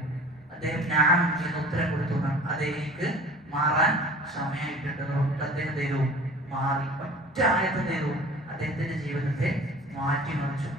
അദ്ദേഹം ഞാൻ എന്ന് ഉത്തരം കൊടുത്തു. അതെനിക്ക് മാറാൻ സമയമായിട്ടുണ്ട്. അദ്ദേഹം എന്ത് ചെയ്തു? മാറി. ഒറ്റ ആയത്ത് എന്ത് ചെയ്തു? അദ്ദേഹത്തിന്റെ ജീവിതത്തെ മാറ്റിമറിച്ചു.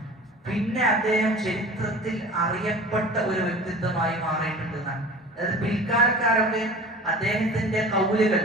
പിന്നെ അദ്ദേഹം ചരിത്രത്തിൽ അറിയപ്പെട്ട ഒരു വ്യക്തിത്വമായി മാറിയിട്ടുണ്ടെന്നാണ്. അതായത് പിൽക്കാലക്കാരൊക്കെ അദ്ദേഹത്തിന്റെ കൗലുകൾ,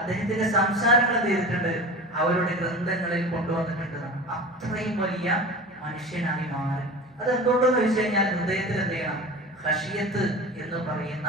അദ്ദേഹത്തിന്റെ സംസാരങ്ങൾ ചെയ്തിട്ടുണ്ട്, അവരുടെ ഗ്രന്ഥങ്ങളിൽ കൊണ്ടുവന്നിട്ടുണ്ടെന്നാണ്. അത്രയും വലിയ മനുഷ്യനായി മാറി. അത് എന്തുകൊണ്ടെന്ന് വെച്ച് കഴിഞ്ഞാൽ ഹൃദയത്തിൽ എന്ത് ചെയ്യണം? ഖശിയത്ത് എന്ന് പറയുന്ന,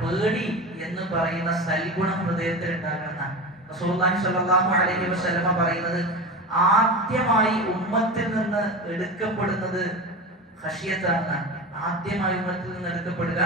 പേടി എന്ന് പറയുന്ന സൽഗുണം ഹൃദയത്തിൽ ഉണ്ടാകണം. റസൂലുള്ളാഹി സ്വല്ലല്ലാഹു അലൈഹി വസല്ലമ പറയുന്നത്, ആദ്യമായി ഉമ്മത്തിൽ നിന്ന് എടുക്കപ്പെടുന്നത് ഖശിയത്താണെന്നാണ്. ആദ്യമായി ഉമ്മത്തിൽ നിന്ന് എടുക്കപ്പെടുക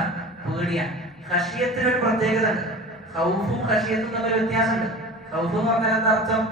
പേടിയാണ്. ഖശിയത്തിന് ഒരു പ്രത്യേകത ഉണ്ട്. ഖൗഫും ഖശിയത്തും തമ്മിൽ വ്യത്യാസമുണ്ട്. ഖൗഫ് എന്ന് പറഞ്ഞാൽ എന്താ അർത്ഥം?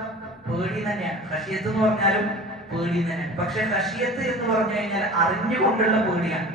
പേടി തന്നെയാണ്. ഖശിയത്ത് എന്ന് പറഞ്ഞാലും പേടി തന്നെയാണ്. പക്ഷെ ഖശിയത്ത് എന്ന് പറഞ്ഞു കഴിഞ്ഞാൽ അറിഞ്ഞുകൊണ്ടുള്ള പേടിയാണ്.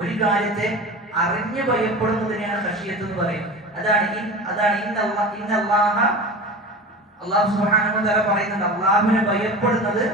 ഒരു കാര്യത്തെ അറിഞ്ഞു ഭയപ്പെടുന്നതിനെയാണ് ഖശിയത്ത് എന്ന് പറയുന്നത്. അല്ലാഹു സുബ്ഹാനഹു വ തആല പറയുന്നുണ്ട്, അല്ലാഹുവിനെ ഭയപ്പെടുന്നത്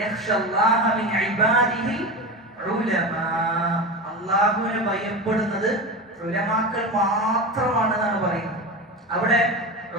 യഖ്ഷല്ലാഹ മിൻ ഇബാദിഹിൽ ഉലമാ. അല്ലാഹുവിനെ ഭയപ്പെടുന്നത് ഉലമാക്കൾ മാത്രമാണ് എന്നാണ് പറയുന്നത്. അവിടെ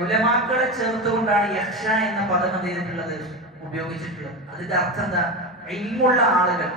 ഉലമാക്കളെ ചേർത്തുകൊണ്ടാണ് യഖ്ഷ എന്ന പദം ചെയ്തിട്ടുള്ളത്, ഉപയോഗിച്ചിട്ടുള്ളത്. അതിന്റെ അർത്ഥം എന്താ? ഇൽമുള്ള ആളുകൾ,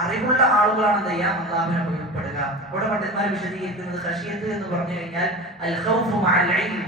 അറിവുള്ള ആളുകളാണ് എന്ത് ചെയ്യാം? അല്ലാഹുവിനെ ഭയപ്പെടുക. അവിടെ പണ്ഡിതന്മാർ വിശദീകരിക്കുന്നത് ഖശിയത്ത് എന്ന് പറഞ്ഞു കഴിഞ്ഞാൽ അൽ ഖൗഫു മഅൽ ഇൽം,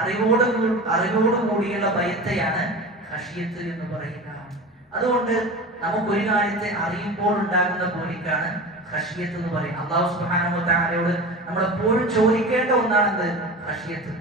അറിവോട് കൂടിയുള്ള ഭയത്തെയാണ് ഖശിയത്ത് എന്ന് പറയുക. അതുകൊണ്ട് നമുക്കൊരു കാര്യത്തെ അറിയുമ്പോൾ ഉണ്ടാകുന്ന പേടിക്കാണ് ഖശിയത്ത് എന്ന് പറയും. അല്ലാഹു സുബ്ഹാനഹു വ തആലയോട് നമ്മൾ എപ്പോഴും ചോദിക്കേണ്ട ഒന്നാണ് എന്ത്? ഖശിയത്ത്.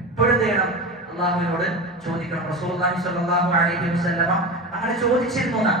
എപ്പോഴും ചെയ്യണം, അല്ലാഹുവിനോട് ചോദിക്കണം. റസൂലുള്ളാഹി സ്വല്ലല്ലാഹു അലൈഹി വസല്ലമ അങ്ങനെ ചോദിച്ചിരുന്നു.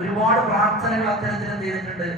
ഒരുപാട് പ്രാർത്ഥനകൾ അത്തരത്തിൽ ചെയ്തിട്ടുണ്ട്,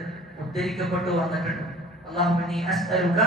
ഉദ്ധരിക്കപ്പെട്ടു വന്നിട്ടുണ്ട്. അല്ലാഹുമ്മ അസ്അലുക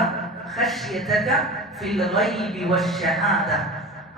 ഖശ്യതക ഫിൽ ഗൈബി വശഹാദ.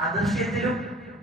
അദൃശ്യത്തിലും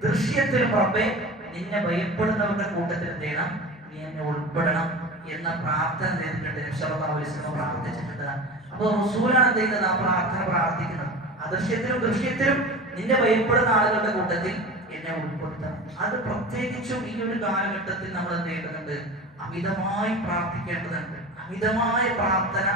ദൃശ്യത്തിലും റബ്ബേ നിന്നെ ഭയപ്പെടുന്നവരുടെ കൂട്ടത്തിൽ എന്ത് ചെയ്യണം? നീ എന്നെ ഉൾപ്പെടണം എന്ന പ്രാർത്ഥന ചെയ്തിട്ടുണ്ട്. നബി സല്ലല്ലാഹു അലൈഹി വസല്ലം പ്രാർത്ഥിച്ചിട്ടുണ്ട്. അപ്പോൾ റസൂലാണ് ചെയ്യുന്നത്, ആ പ്രാർത്ഥന പ്രാർത്ഥിക്കുന്നത്. അദൃശ്യത്തിലും ദൃശ്യത്തിലും നിന്നെ ഭയപ്പെടുന്ന ആളുകളുടെ കൂട്ടത്തിൽ എന്നെ ഉൾപ്പെടുത്തണം. അത് പ്രത്യേകിച്ചും ഈ ഒരു കാലഘട്ടത്തിൽ നമ്മൾ എന്ത് ചെയ്യേണ്ടതുണ്ട്? അമിതമായി പ്രാർത്ഥിക്കേണ്ടതുണ്ട്. മിതമായ പ്രാർത്ഥന,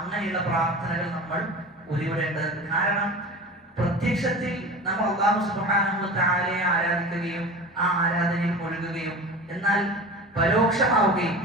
അങ്ങനെയുള്ള പ്രാർത്ഥനകൾ നമ്മൾ ഉരുവിടേണ്ടതുണ്ട്. കാരണം പ്രത്യക്ഷത്തിൽ നമ്മൾ അല്ലാഹു സുബ്ഹാനഹു വ തആലയെ ആരാധിക്കുകയും ആ ആരാധനയിൽ മുഴുകുകയും, എന്നാൽ പരോക്ഷമാവുകയും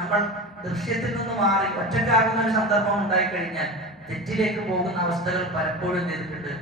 നമ്മൾ ദൃശ്യത്തിൽ നിന്ന് മാറി ഒറ്റക്കാകുന്ന ഒരു സന്ദർഭം ഉണ്ടായിക്കഴിഞ്ഞാൽ തെറ്റിലേക്ക് പോകുന്ന അവസ്ഥകൾ പലപ്പോഴും ചെയ്തിട്ടുണ്ട്,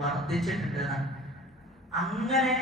വർദ്ധിച്ചിട്ടുണ്ട്. അങ്ങനെ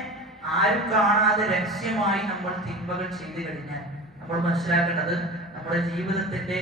ആരും കാണാതെ രഹസ്യമായി നമ്മൾ തിന്മകൾ ചെയ്തു കഴിഞ്ഞാൽ നമ്മൾ മനസ്സിലാക്കേണ്ടത് നമ്മുടെ ജീവിതത്തിന്റെ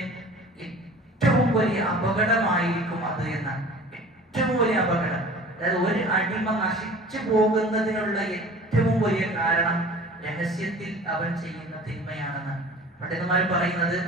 ഏറ്റവും വലിയ അപകടമായിരിക്കും അത് എന്നാണ്. ഏറ്റവും വലിയ അപകടം, അതായത് ഒരു അടിമ നശിച്ചു പോകുന്നതിനുള്ള ഏറ്റവും വലിയ കാരണം രഹസ്യത്തിൽ അവൻ ചെയ്യുന്ന തിന്മയാണെന്ന് പണ്ഡിതന്മാർ പറയുന്നത്.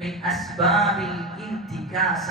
മിൻ അസ്ബാബിൽ ഇന്തികാസ,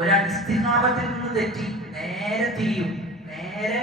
ഒരാൾ ഇസ്തിഖാമത്തിൽ നിന്ന് തെറ്റി നേരെ തിരിയും, നേരെ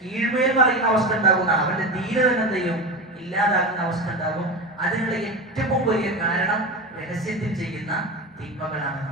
കീഴ്മേൽ പറയുന്ന അവസ്ഥ ഉണ്ടാകുന്നതാണ്. അവന്റെ ധീര തന്നെ എന്ത് ചെയ്യും, ഇല്ലാതാകുന്ന അവസ്ഥ ഉണ്ടാകും. അതിനുള്ള ഏറ്റവും വലിയ കാരണം രഹസ്യത്തിൽ ചെയ്യുന്ന തിന്മകളാണ്.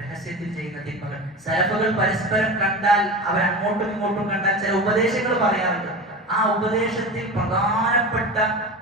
രഹസ്യത്തിൽ ചെയ്യുന്ന തിന്മകൾ. സലഫുകൾ പരസ്പരം കണ്ടാൽ, അവർ അങ്ങോട്ടും ഇങ്ങോട്ടും കണ്ടാൽ ചില ഉപദേശങ്ങൾ പറയാറുണ്ട്. ആ ഉപദേശത്തിൽ പ്രധാനപ്പെട്ട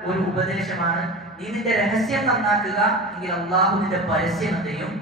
ഒരു ഉപദേശമാണ്, നീ നിന്റെ രഹസ്യം നന്നാക്കുക എങ്കിൽ അള്ളാഹു നിന്റെ പരസ്യം എന്തെയും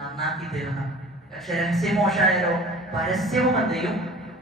നന്നാക്കി തരുന്ന. പക്ഷെ രഹസ്യം മോശമായാലോ പരസ്യവും എന്തെയും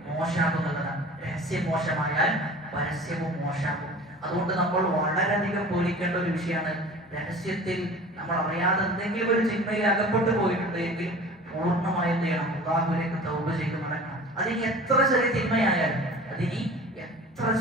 മോശമാകുന്നതാണ്. രഹസ്യം മോശമായാൽ പരസ്യവും മോശമാകും. അതുകൊണ്ട് നമ്മൾ വളരെയധികം പേടിക്കേണ്ട ഒരു വിഷയമാണ് രഹസ്യത്തിൽ നമ്മൾ അറിയാതെ എന്തെങ്കിലും ഒരു ചിന്മയിൽ അകപ്പെട്ടു പോയിട്ടുണ്ട് എങ്കിൽ പൂർണ്ണമായി എന്ത് ചെയ്യണം, അല്ലാഹുവിലേക്ക് തൗബ ചെയ്ത് മടങ്ങണം. അതിനി എത്ര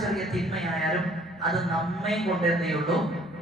ചെറിയ തിന്മയായാലും അത് നമ്മെ കൊണ്ടേ എന്ത് ചെയ്യുള്ളൂ,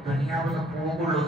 ദുനിയാവിന്ന് പോകുള്ളൂ.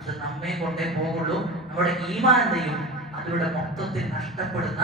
അത് നമ്മെ കൊണ്ടേ പോകുള്ളൂ. നമ്മുടെ ഈമാൻ എന്ത് ചെയ്യും, അതിലൂടെ മൊത്തത്തിൽ നഷ്ടപ്പെടുന്ന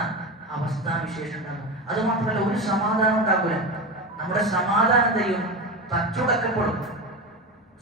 അവസ്ഥാവിശേഷം ഉണ്ടാകും. അത് മാത്രമല്ല, ഒരു സമാധാനം ഉണ്ടാകില്ല. നമ്മുടെ സമാധാനം എന്ത് ചെയ്യും, തച്ചുടക്കപ്പെടും.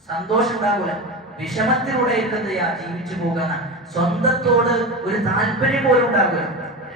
സന്തോഷം ഉണ്ടാകില്ല. വിഷമത്തിലൂടെ എന്ത് ചെയ്യാ, ജീവിച്ചു പോകാൻ. സ്വന്തത്തോട് ഒരു താല്പര്യം പോലും ഉണ്ടാകില്ല.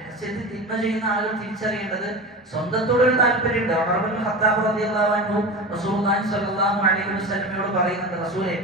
രഹസ്യത്തിൽ തിന്മ ചെയ്യുന്ന ആളുകൾ തിരിച്ചറിയേണ്ടത് സ്വന്തത്തോട് ഒരു താല്പര്യം ഉണ്ട്. ഉമർ ഇബ്നുൽ ഖത്താബ് റളിയല്ലാഹു അൻഹു റസൂലുള്ളാഹി സ്വല്ലല്ലാഹു അലൈഹി വസല്ലമയോട് പറയുന്നുണ്ട്, റസൂലേ,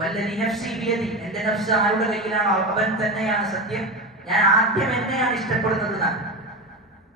വല്ലദീ നഫ്സി ബിയദി, എന്റെ നഫ്സ് ആരുടെ കയ്യിലാണോ അവൻ തന്നെയാണ് സത്യം. ഞാൻ ആദ്യം എന്നെയാണ് ഇഷ്ടപ്പെടുന്നത്,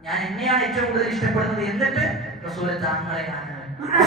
ഞാൻ എന്നെയാണ് ഏറ്റവും കൂടുതൽ ഇഷ്ടപ്പെടുന്നത്, എന്നിട്ട് റസൂലെ താങ്കളെയാണ്.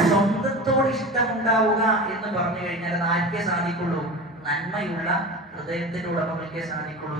സ്വന്തത്തോട് ഇഷ്ടമുണ്ടാവുക എന്ന് പറഞ്ഞു കഴിഞ്ഞാൽ അത് ആർക്കേ സാധിക്കുള്ളൂ, നന്മയുള്ള ഹൃദയത്തിന്റെ ഉടമകൾക്കേ സാധിക്കുള്ളൂ.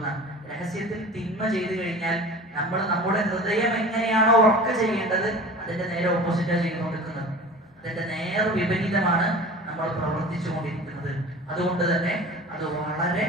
രഹസ്യത്തിൽ തിന്മ ചെയ്തു കഴിഞ്ഞാൽ നമ്മൾ നമ്മുടെ ഹൃദയം എങ്ങനെയാണോ വർക്ക് ചെയ്യേണ്ടത് അതിന്റെ നേരെ ഓപ്പോസിറ്റാ ചെയ്തുകൊണ്ടിരിക്കുന്നത്. അതിന്റെ നേർ വിപരീതമാണ് നമ്മൾ പ്രവർത്തിച്ചു കൊണ്ടിരിക്കുന്നത്. അതുകൊണ്ട് തന്നെ അത് വളരെ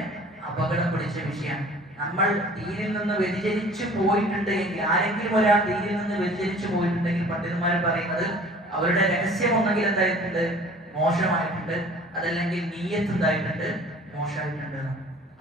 അപകടം പിടിച്ച വിഷയമാണ്. നമ്മൾ ദീനിൽ നിന്ന് വ്യതിചലിച്ചു പോയിട്ടുണ്ട് എങ്കിൽ, ആരെങ്കിലും ഒരാൾ ദീനിൽ നിന്ന് വ്യതിചലിച്ചു പോയിട്ടുണ്ടെങ്കിൽ പണ്ഡിതന്മാർ പറയുന്നത് അവരുടെ രഹസ്യം ഒന്നെങ്കിൽ എന്തായിട്ടുണ്ട്, മോശമായിട്ടുണ്ട്, അതല്ലെങ്കിൽ നീയത്ത് എന്തായിട്ടുണ്ട്, മോശമായിട്ടുണ്ട്.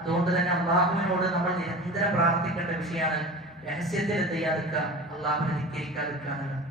അതുകൊണ്ട് തന്നെ അള്ളാഹുവിനോട് നമ്മൾ നിരന്തരം പ്രാർത്ഥിക്കേണ്ട വിഷയമാണ് രഹസ്യത്തിൽ എന്ത് ചെയ്യാതിരിക്കുക, അള്ളാഹുവിനെ ധിക്കരിക്കാതിരിക്കുക എന്നുള്ളത്.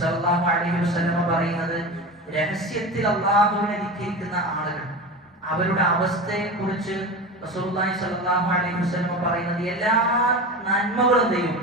സല്ലല്ലാഹു അലൈഹി വസല്ലം പറയുന്നത്, രഹസ്യത്തിൽ അള്ളാഹുവിനെ ധിക്കരിക്കുന്ന ആളുകൾ അവരുടെ അവസ്ഥയെ കുറിച്ച് റസൂലുള്ളാഹി സ്വല്ലല്ലാഹു അലൈഹി വസല്ലം പറയുന്നത്, എല്ലാ നന്മകളും എന്തെയും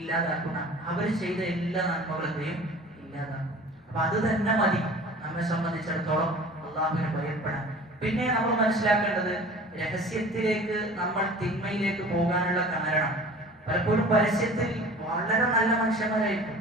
ഇല്ലാതാക്കുന്ന, അവർ ചെയ്ത എല്ലാ നന്മകളും എന്തെയും ഇല്ലാതാക്കും. അപ്പൊ അത് തന്നെ മതി നമ്മെ സംബന്ധിച്ചിടത്തോളം അള്ളാഹുവിനെ ഭയപ്പെടാൻ. പിന്നെ നമ്മൾ മനസ്സിലാക്കേണ്ടത്, രഹസ്യത്തിലേക്ക് നമ്മൾ തിന്മയിലേക്ക് പോകാനുള്ള കാരണം പലപ്പോഴും പരസ്യത്തിൽ വളരെ നല്ല മനുഷ്യന്മാരായിരിക്കും,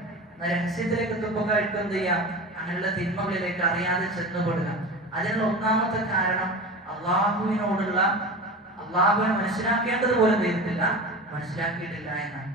രഹസ്യത്തിലേക്ക് എത്തുമ്പോൾ എന്ത് ചെയ്യാം, അങ്ങനെയുള്ള തിന്മകളിലേക്ക് അറിയാതെ ചെന്നുപെടുക. അതിനുള്ള ഒന്നാമത്തെ കാരണം അള്ളാഹുവിനോടുള്ള, അള്ളാഹുവിനെ മനസ്സിലാക്കേണ്ടത് പോലും ചെയ്തിട്ടില്ല, മനസ്സിലാക്കിയിട്ടില്ല എന്നാണ്.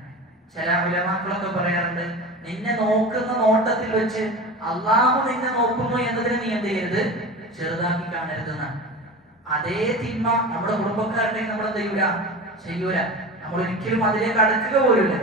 ചില ഉലമാക്കളൊക്കെ പറയാറുണ്ട്, നിന്നെ നോക്കുന്ന നോട്ടത്തിൽ വെച്ച് അള്ളാഹു നിന്നെ നോക്കുന്നു എന്നതിന് നീ എന്ത് ചെയ്യരുത്, ചെറുതാക്കി കാണരുതെന്നാണ്. അതേ തിന്മ നമ്മുടെ കുടുംബക്കാരുടെ നമ്മൾ എന്ത് ചെയ്യൂല, നമ്മൾ ഒരിക്കലും അതിലേക്ക് അടുക്കുക പോലില്ല.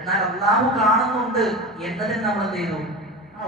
എന്നാൽ അള്ളാഹു കാണുന്നുണ്ട് എന്നതിന് നമ്മൾ എന്ത് ചെയ്തു,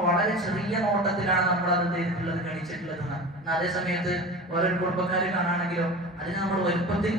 വളരെ ചെറിയ നോട്ടത്തിലാണ് നമ്മൾ അത് ചെയ്തിട്ടുള്ളത്, ഗണിച്ചിട്ടുള്ളത്. അതേ സമയത്ത് ഓരോ കുടുംബക്കാരെ കാണാണെങ്കിലോ അതിന് നമ്മൾ വലുപ്പത്തിൽ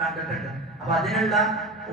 കണ്ടിട്ടുണ്ട്. അപ്പൊ അതിനുള്ള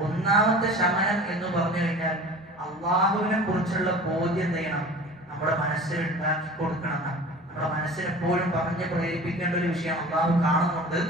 ഒന്നാമത്തെ ശമനം എന്ന് പറഞ്ഞു കഴിഞ്ഞാൽ അള്ളാഹുവിനെ കുറിച്ചുള്ള ബോധ്യം ചെയ്യണം, നമ്മുടെ മനസ്സിൽ ഉണ്ടാക്കി കൊടുക്കണം. നമ്മുടെ മനസ്സിനെപ്പോഴും പറഞ്ഞ് പ്രേരിപ്പിക്കേണ്ട ഒരു വിഷയം, അള്ളാഹു കാണുന്നുണ്ട്,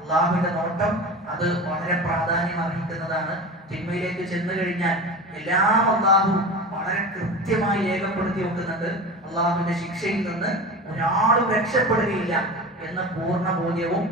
അള്ളാഹുവിന്റെ നോട്ടം അത് വളരെ പ്രാധാന്യം അർഹിക്കുന്നതാണ്. തിന്മയിലേക്ക് ചെന്നു കഴിഞ്ഞാൽ എല്ലാം അള്ളാഹു വളരെ കൃത്യമായി രേഖപ്പെടുത്തി വെക്കുന്നുണ്ട്. അള്ളാഹുവിന്റെ ശിക്ഷയിൽ നിന്ന് ഒരാളും രക്ഷപ്പെടുകയില്ല എന്ന പൂർണ്ണ ബോധ്യവും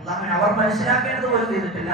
അള്ളാഹുവിനെ അവർ മനസ്സിലാക്കേണ്ടത് പോലും ചെയ്തിട്ടില്ല,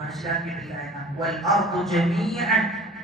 മനസ്സിലാക്കിയിട്ടില്ല എന്നാണ്.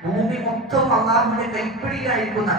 ഭൂമി മൊത്തം അള്ളാഹുവിന്റെ കൈപ്പിടിയിലായിരിക്കുന്ന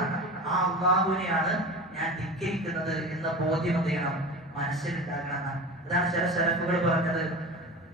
ആ അള്ളാഹുവിനെയാണ് ഞാൻ ധിക്കരിക്കുന്നത് എന്ന ബോധ്യം എന്ത് ചെയ്യണം, മനസ്സിലുണ്ടാകണമെന്നാണ്. അതാണ് ചില സലഫുകൾ പറഞ്ഞത്,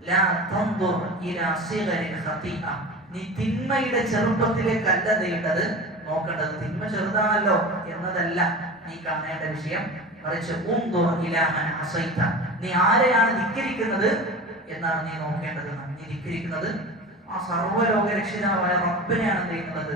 ലാ തൻദുർ ഇലാ സിഗരിൽ ഖതീഅ, നീ തിന്മയുടെ ചെറുപ്പത്തിലേക്കല്ല നീണ്ടത് നോക്കേണ്ടത്, തിന്മ ചെറുതാണല്ലോ എന്നതല്ല നീ കാണേണ്ട വിഷയം, മറിച്ച് ഉൻദുർ ഇലാ മൻ അസൈത, നീ ആരെയാണ് ധിക്കരിക്കുന്നത് എന്നാണ് നീ നോക്കേണ്ടത്. നീ ധിക്കരിക്കുന്നത് ആ സർവ്വലോകരക്ഷിതാവായ റബ്ബിനെയാണ് ചെയ്യുന്നത്,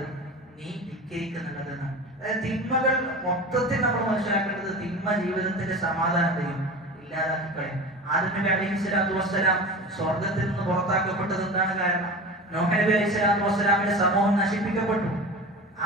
നീ ധിക്കരിക്കുന്നുള്ളതെന്ന്. അതായത് തിന്മകൾ മൊത്തത്തിൽ നമ്മൾ മനസ്സിലാക്കേണ്ടത്, തിന്മ ജീവിതത്തിന്റെ സമാധാനം ചെയ്യും, ഇല്ലാതാക്കി കളയും. ആദം നബി അലൈഹിസ്സലാത്തു വസ്സലാം സ്വർഗത്തിൽ നിന്ന് പുറത്താക്കപ്പെട്ടത് എന്താണ് കാരണം? നോഹ നബി അലൈഹിസ്സലാത്തു വസ്സലാമിന്റെ സമൂഹം നശിപ്പിക്കപ്പെട്ടു.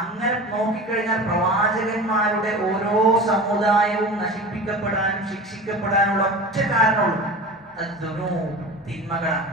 അങ്ങനെ നോക്കിക്കഴിഞ്ഞാൽ പ്രവാചകന്മാരുടെ ഓരോ സമുദായവും നശിപ്പിക്കപ്പെടാനും ശിക്ഷിക്കപ്പെടാനുള്ള ഒറ്റ കാരണമുള്ളൂ, തിന്മകളാണ്.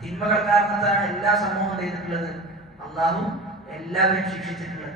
തിന്മകൾ കാരണത്താണ് എല്ലാ സമൂഹവും ചെയ്തിട്ടുള്ളത്, അള്ളാഹു എല്ലാവരും ശിക്ഷിച്ചിട്ടുള്ളത്.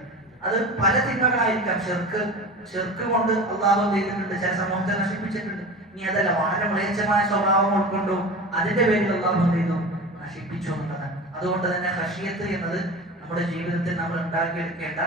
അത് പല തിന്മകളായിരിക്കാം. ചെറുക്ക് കൊണ്ട് അള്ളാഹു ചെയ്തിട്ടുണ്ട്, ചില സമൂഹത്തെ നശിപ്പിച്ചിട്ടുണ്ട്. ഇനി അതല്ല, വളരെ മ്ലേച്ഛമായ സ്വഭാവം ഉൾക്കൊണ്ടു അതിന്റെ പേരിൽ അള്ളാഹു ചെയ്തു നശിപ്പിച്ചു എന്നുള്ളതാണ്. അതുകൊണ്ട് തന്നെ ഖശിയത്ത് എന്നത് നമ്മുടെ ജീവിതത്തിൽ നമ്മൾ ഉണ്ടാക്കിയെടുക്കേണ്ട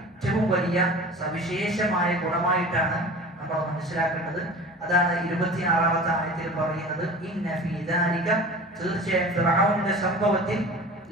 ഏറ്റവും വലിയ സവിശേഷമായ ഗുണമായിട്ടാണ് നമ്മൾ മനസ്സിലാക്കേണ്ടത്. അതാണ് 26-ാമത്തെ ആയത്തിൽ പറയുന്നത്, ഇന്ന ഫീ ദാലിക, തീർച്ചയായും ഫിർഔന്റെ സംഭവത്തിൽ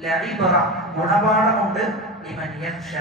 ലഇബ്റ, ഗുണപാഠമുണ്ട്, ലിമൻ യഖ്ശ,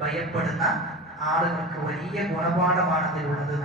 ഭയപ്പെടുന്ന ആളുകൾക്ക് വലിയ ഗുണപാഠമാണ് അതിലുള്ളത്.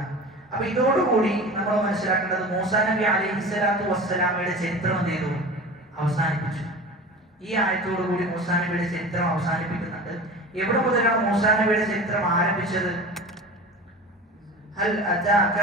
അപ്പൊ ഇതോടുകൂടി നമ്മൾ മനസ്സിലാക്കേണ്ടത്, മൂസാ നബി അലൈഹിസ്സലാത്തു വസ്സലാമയുടെ ചരിത്രം എന്ത് ചെയ്തു? അവസാനിപ്പിച്ചു. ഈ ആയത്തോടുകൂടി മൂസാ നബിയുടെ ചരിത്രം അവസാനിപ്പിക്കുന്നുണ്ട്. എവിടെ മുതലാണ് മൂസാ നബിയുടെ ചരിത്രം ആരംഭിച്ചത്? ഹൽ അതാക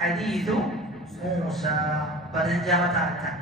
ഹദീഥു മൂസ, 15-ാമത്തെ ആയത്താണ്.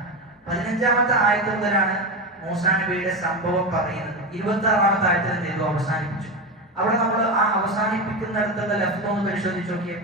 15-ാമത്തെ ആയത്ത് മുതലാണ് മൂസാ നബിയുടെ സംഭവം പറയുന്നത്. 26-ാമത്തെ ആയത്തിൽ എന്ത് ചെയ്തു? അവസാനിപ്പിച്ചു. അവിടെ നമ്മൾ ആ അവസാനിപ്പിക്കുന്നിടത്തുള്ള ലഫ്ദ് ഒന്ന് പരിശോധിച്ച് നോക്കിയേ.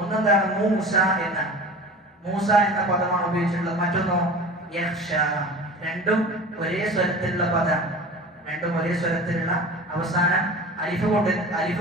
ഒന്നെന്താണ്? മൂസ എന്നാണ്, മൂസ എന്ന പദമാണ് ഉപയോഗിച്ചിട്ടുള്ളത്. മറ്റൊന്നോ യഖ്ശ, രണ്ടും ഒരേ സ്വരത്തിലുള്ള പദമാണ്. രണ്ടും ഒരേ സ്വരത്തിലുള്ള അവസാനം അലിഫ്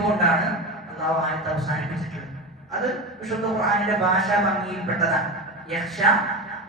കൊണ്ടാണ് അല്ലാഹു ആയത്ത് അവസാനിപ്പിച്ചിട്ടുള്ളത്. അത് വിശുദ്ധ ഖുർആനിന്റെ ഭാഷാ ഭംഗിയിൽപ്പെട്ടതാണ്. യഖ്ശ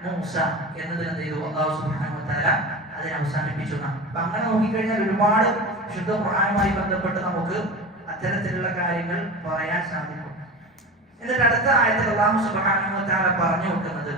മൂസ എന്നതിന് എന്ത് ചെയ്തു? അല്ലാഹു സുബ്ഹാനഹു വ തആല അതിനെ അവസാനിപ്പിച്ചു. അപ്പൊ അങ്ങനെ നോക്കിക്കഴിഞ്ഞാൽ ഒരുപാട് വിശുദ്ധ ഖുർആനുമായി ബന്ധപ്പെട്ട് നമുക്ക് അത്തരത്തിലുള്ള കാര്യങ്ങൾ പറയാൻ സാധിക്കും. എന്നിട്ട് അടുത്ത ആയത്തിൽ അല്ലാഹു സുബ്ഹാനഹു വ തആല പറഞ്ഞു വെക്കുന്നത്,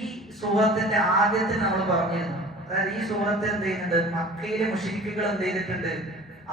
ഈ സൂറത്തിന്റെ ആദ്യത്തിൽ നമ്മൾ പറഞ്ഞിരുന്നു, അതായത് ഈ സൂറത്തിൽ എന്ത് ചെയ്യുന്നുണ്ട്? മക്കയിലെ മുശ്രിക്കുകൾ എന്ത് ചെയ്തിട്ടുണ്ട്?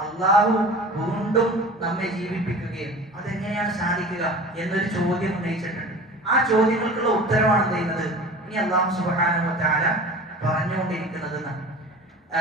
അള്ളാഹു വീണ്ടും നമ്മെ ജീവിപ്പിക്കുകയും അതെങ്ങനെയാണ് സാധിക്കുക എന്നൊരു ചോദ്യം ഉന്നയിച്ചിട്ടുണ്ട്. ആ ചോദ്യങ്ങൾക്കുള്ള ഉത്തരമാണ് എന്ത് ചെയ്യുന്നത്? ഇനി അല്ലാഹു സുബ്ഹാനഹു വ തആല പറഞ്ഞുകൊണ്ടിരിക്കുന്നത്.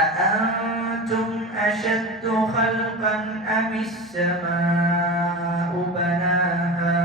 أأنتم أشد خلقا أم السماء بناها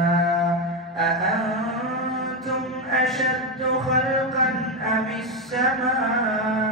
أأنتم أشد خلقا أم السماء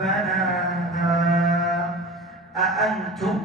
بناها أأنتم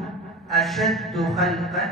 أشد خلقا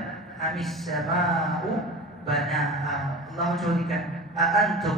أم السماء بناها. അല്ലാഹു ചോദിക്കാൻ, അഅൻതും,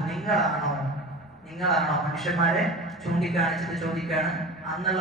നിങ്ങളാണോ മനുഷ്യന്മാരെ ചൂണ്ടിക്കാണിച്ചിട്ട് ചോദിക്കാണ്. അന്നുള്ള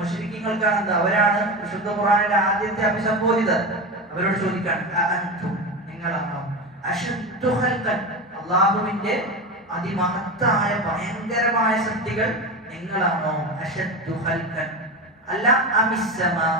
മുശ്രിക്കീങ്ങൾക്കാണ് എന്താ? അവരാണ് വിശുദ്ധ ഖുർആനിലെ ആദ്യത്തെ അഭിസംബോധിതർ. അവരോട് ചോദിക്കാണ്, അഅൻതും, നിങ്ങളാണോ, അശദ്ദു ഖൽഖൻ, അല്ലാഹുവിന്റെ അതിമഹത്തായ ഭയങ്കരമായ സൃഷ്ടികൾ നിങ്ങളാണോ? അശദ്ദു ഖൽഖൻ അല്ല, അമിസ്സമാ,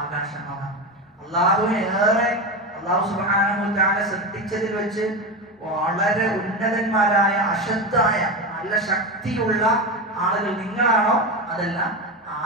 ആകാശമാണ്. അല്ലാഹു സുബ്ഹാനഹു വ തആല സൃഷ്ടിച്ചതിൽ വെച്ച് വളരെ ഉന്നതന്മാരായ അശദ്ധായ നല്ല ശക്തിയുള്ള ആളുകൾ നിങ്ങളാണോ അതല്ല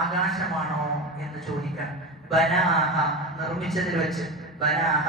ആകാശമാണോ എന്ന് ചോദിക്കാൻ. ബനാഹ, നിർമ്മിച്ചതിൽ വെച്ച്, ബനാഹ,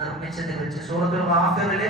നിർമ്മിച്ചതിൽ വെച്ച്. സൂറത്തുൽ ഗാഫിറിൽ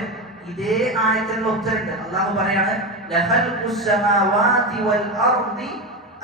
ഇതേ ആയത്തിലുള്ള ഉത്തരമുണ്ട്. അല്ലാഹു പറയാണ്, ലഖൽഖുസ് സമാവാതി വൽ അർദി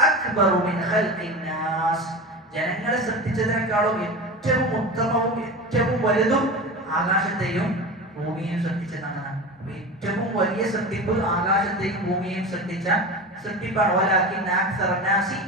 അക്ബറു മിൻ ഖൽഖിൻ നാസ്, ജനങ്ങളെ സൃഷ്ടിച്ചതിനേക്കാളും ഏറ്റവും ഉത്തമവും ഏറ്റവും വലുതും ആകാശത്തെയും ഭൂമിയെയും സൃഷ്ടിച്ചതാണ്. ഏറ്റവും വലിയ സൃഷ്ടിപ്പ് ആകാശത്തെയും ഭൂമിയെയും സൃഷ്ടിച്ച സൃഷ്ടിപ്പാണ്. വലാകിന്ന അക്സറൻ നാസി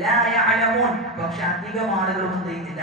ലാ യഅലമൂൻ, പക്ഷെ അധികം ആളുകളും എന്ത് ചെയ്യുന്നില്ല?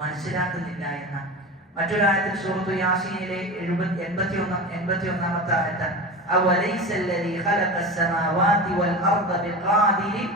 മനസ്സിലാക്കുന്നില്ല എന്നാണ്. മറ്റൊരായത്തിൽ സൂറത്തു യാസീനിലെ 81-ാമത്തെ ആയത്താണ്, അവലൈസ അല്ലദീ ഖലഖസ് സമാവാതി വൽ അർദ ബിഖാദിരിൻ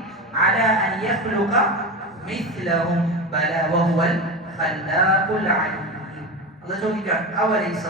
അലാ അൻ യഖ്ലുഖ മിസ്ലഹും ബലാ വഹുവൽ ഖല്ലാഖുൽ അലീം. അല്ലാഹു ചോദിക്കാൻ, അവലൈസ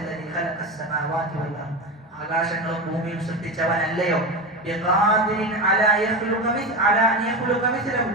അല്ലദീ ഖലഖസ് സമാവാതി വൽ അർദ, ആകാശങ്ങളും ഭൂമിയും സൃഷ്ടിച്ചവനല്ലയോ? ബിഖാദിരിൻ അലാ അൻ യഖ്ലുഖ മിസ്ലഹും,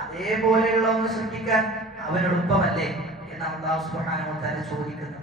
അതേപോലെയുള്ള ഒന്ന് സൃഷ്ടിക്കാൻ അവൻ എളുപ്പമല്ലേ എന്ന് അല്ലാഹു സുബ്ഹാനഹു വ തആല ചോദിക്കുന്നു.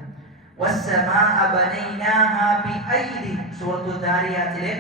വസ്സമാഅ ബനൈനാഹാ ബിഐദി സൂറത്തു ദാരിയാത്തിലെ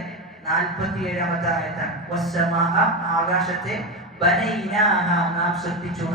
47-ാമത്തെ ആയത്താണ്. വസ്സമാഅ ആകാശത്തെ ബനൈനാഹാ നാം സൃഷ്ടിച്ചു.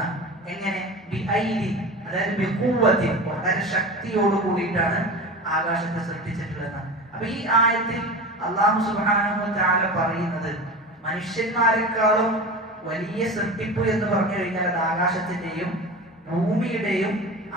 എങ്ങനെ? ബിഐദി, അതായത് ബിഖുവ്വതി, വളരെ ശക്തിയോട് കൂടിയിട്ടാണ് ആകാശത്തെ സൃഷ്ടിച്ചിട്ടുള്ളത്. അപ്പൊ ഈ ആയത്തിൽ അല്ലാഹു സുബ്ഹാനഹു വ തആല പറയുന്നത് മനുഷ്യന്മാരെക്കാളും വലിയ സൃഷ്ടിപ്പ് എന്ന് പറഞ്ഞു കഴിഞ്ഞാൽ അത് ആകാശത്തിന്റെയും ഭൂമിയുടെയും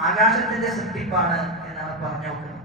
ആകാശത്തിന്റെ സൃഷ്ടിപ്പാണ് എന്നാണ് പറഞ്ഞു നോക്കുന്നത്.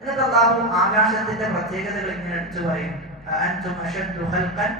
എന്നിട്ട് അല്ലാഹു ആകാശത്തിന്റെ പ്രത്യേകതകൾ ഇങ്ങനെ എടുത്തു പറയും. അഅൻതും അശദ്ദു ഖൽഖൻ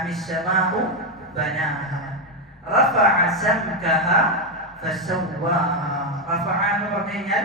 അമിസ്സമാഉ ബനാഹാ റഫഅ സംകഹാ ഫസവ്വാഹാ. റഫഅ എന്ന് പറഞ്ഞു കഴിഞ്ഞാൽ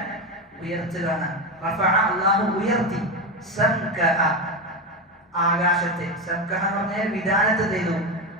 ഉയർത്തുകയാണ്. റഫഅ അല്ലാഹു ഉയർത്തി. സംകഹ ആകാശത്തെ, സംകഹ എന്ന് പറഞ്ഞാൽ വിധാനത്തെ ചെയ്തു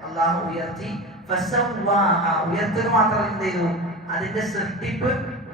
അല്ലാഹു ഉയർത്തി. ഫസവ്വാഹാ ഉയർത്തുക മാത്രം എന്ത് ചെയ്തു? അതിന്റെ സൃഷ്ടിപ്പ്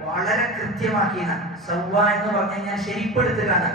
വളരെ കൃത്യമാക്കിയാണ്. സവ്വ എന്ന് പറഞ്ഞു കഴിഞ്ഞാൽ ശരിപ്പെടുത്തുകയാണ്.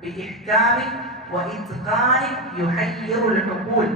ബിഇഹ്കാമി വഇത്ഖാനി യുഹയ്യിറുൽ ഉഖൂൽ.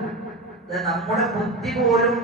നമ്മുടെ ബുദ്ധി പോലും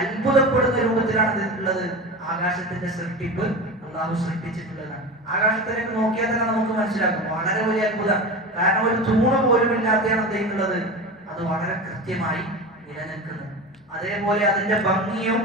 അത്ഭുതപ്പെടുന്ന രൂപത്തിലാണ് ഉള്ളത്. ആകാശത്തിന്റെ സൃഷ്ടിപ്പ് അല്ലാഹു സൃഷ്ടിച്ചിട്ടുള്ളതാണ്. ആകാശത്തിലേക്ക് നോക്കിയാൽ തന്നെ നമുക്ക് മനസ്സിലാക്കും വളരെ വലിയ അത്ഭുതം. കാരണം ഒരു തൂണ് പോലും ഇല്ലാതെയാണ് എന്തെയ്യുന്നത്, അത് വളരെ കൃത്യമായി നിലനിൽക്കുന്നത്. അതേപോലെ അതിന്റെ ഭംഗിയും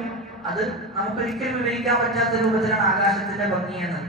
അത് നമുക്കൊരിക്കലും വിവരിക്കാൻ പറ്റാത്ത രൂപത്തിലാണ് ആകാശത്തിന്റെ ഭംഗി എന്നത്.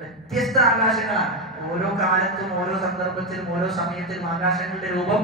വ്യത്യസ്ത ആകാശങ്ങളാണ്. ഓരോ കാലത്തും ഓരോ സന്ദർഭത്തിലും ഓരോ സമയത്തിലും ആകാശങ്ങളുടെ രൂപം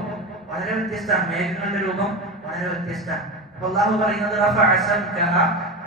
വളരെ വ്യത്യസ്തമാണ്. മേഘങ്ങളുടെ രൂപം വളരെ വ്യത്യസ്തമാണ്. അപ്പോൾ അല്ലാഹു പറയുന്നത് റഫഅ സംകഹ,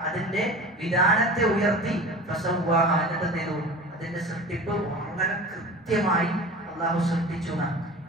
അതിന്റെ വിധാനത്തെ ഉയർത്തി, ഫസവ്വാഹ എന്നിട്ട് എന്ത് ചെയ്തു? അതിന്റെ സൃഷ്ടിപ്പ് വളരെ കൃത്യമായി അല്ലാഹു സൃഷ്ടിച്ചു.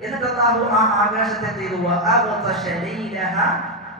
എന്നിട്ട് അല്ലാഹു ആ ആകാശത്തെ എന്ത് ചെയ്തു? വഅഗ്തശ ലൈലഹ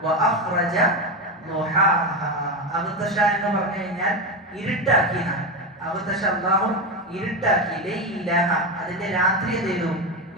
വഅഖ്റജ ളുഹാഹ. അഗ്തശ എന്ന് പറഞ്ഞു കഴിഞ്ഞാൽ ഇരുട്ടാക്കി. അഗ്തശ അല്ലാഹു ഇരുട്ടാക്കി. ലൈലഹ അതിന്റെ രാത്രി എന്ത് ചെയ്തു?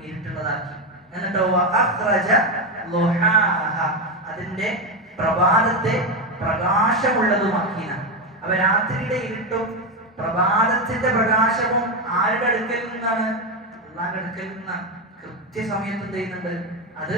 ഇരുട്ടുള്ളതാക്കി. എന്നിട്ട് വഅഖ്റജ ളുഹാഹ അതിന്റെ പ്രഭാതത്തെ പ്രകാശമുള്ളതുമാക്കി. അപ്പൊ രാത്രിയുടെ ഇരുട്ടും പ്രഭാതത്തിന്റെ പ്രകാശവും ആരുടെ അടുക്കൽ നിന്നാണ്? അല്ലാഹുവിന്റെ അടുക്കൽ നിന്നാണ്. കൃത്യസമയത്ത് എന്ത് ചെയ്യുന്നുണ്ട്? അത്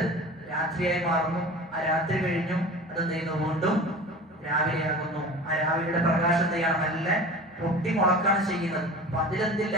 രാത്രിയായി മാറുന്നു. ആ രാത്രി കഴിഞ്ഞു അത് എന്ത് ചെയ്യുന്നു? വീണ്ടും രാവിലെയാകുന്നു. ആ രാവിലെയുടെ പ്രകാശം ചെയ്യാണ് നല്ല പൊട്ടി മുളക്കാണ് ചെയ്യുന്നത്. അപ്പൊ അതിലെന്തില്ല?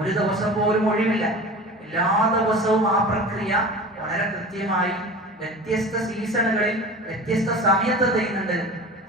ഒരു ദിവസം പോലും ഒഴിവില്ല. എല്ലാ ദിവസവും ആ പ്രക്രിയ വളരെ കൃത്യമായി വ്യത്യസ്ത സീസണുകളിൽ വ്യത്യസ്ത സമയത്ത് ചെയ്യുന്നുണ്ട്.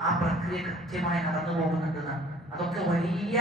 ആ പ്രക്രിയ കൃത്യമായി നടന്നു പോകുന്നുണ്ടെന്നാണ്. അതൊക്കെ വലിയ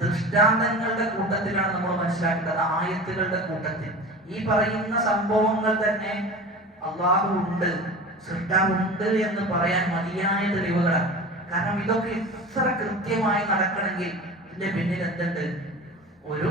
ദൃഷ്ടാന്തങ്ങളുടെ കൂട്ടത്തിലാണ് നമ്മൾ മനസ്സിലാക്കേണ്ടത്. ആയത്തുകളുടെ കൂട്ടത്തിൽ ഈ പറയുന്ന സംഭവങ്ങൾ തന്നെ അല്ലാഹു ഉണ്ട്, സൃഷ്ടാവുണ്ട് എന്ന് പറയാൻ മതിയായ തെളിവുകളാണ്. കാരണം ഇതൊക്കെ ഇത്ര കൃത്യമായി നടക്കണമെങ്കിൽ ഇതിന്റെ പിന്നിൽ എന്തുണ്ട്? ഒരു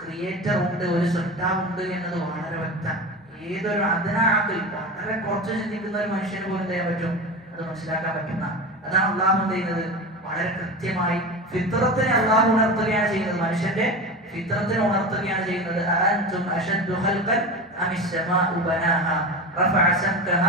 ക്രിയേറ്റർ ഉണ്ട്, ഒരു സൃഷ്ടാവുണ്ട് എന്നത് വളരെ വ്യക്തമാണ്. ഏതൊരു അതിനാക്കിൽ വളരെ കുറച്ച് ചിന്തിക്കുന്ന ഒരു മനുഷ്യന് പോലും ചെയ്യാൻ പറ്റും, അത് മനസ്സിലാക്കാൻ പറ്റുന്ന. അതാണ് അല്ലാഹു എന്ത് ചെയ്യുന്നത്? വളരെ കൃത്യമായി ഫിത്രത്തിനെ അല്ലാഹു ഉണർത്തുകയാണ് ചെയ്യുന്നത്. മനുഷ്യന്റെ ഫിത്രത്തിനെ ഉണർത്തുകയാണ് ചെയ്യുന്നത്. അഅൻതും അശദ്ദു ഖൽഖൻ അമിസ്സമാഉ ബനാഹാ റഫഅ സംകഹ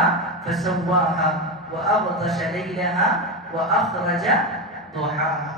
ഫസവ്വാഹ വഅഗ്തശ ലൈലഹ വഅഖ്റജ ളുഹാഹ.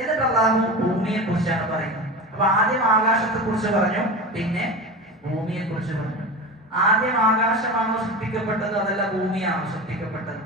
എന്നിട്ട് അല്ലാഹു ഭൂമിയെ കുറിച്ചാണ് പറയുന്നത്. അപ്പൊ ആദ്യം ആകാശത്തെ കുറിച്ച് പറഞ്ഞു, പിന്നെ ഭൂമിയെ കുറിച്ച് പറഞ്ഞു. ആദ്യം ആകാശമാണോ സൃഷ്ടിക്കപ്പെട്ടത്, അതല്ല ഭൂമിയാണോ സൃഷ്ടിക്കപ്പെട്ടത്?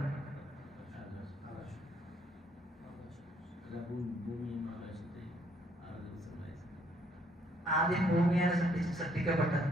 ആദ്യം ഭൂമിയാണ് സൃഷ്ടിക്കപ്പെട്ടത്.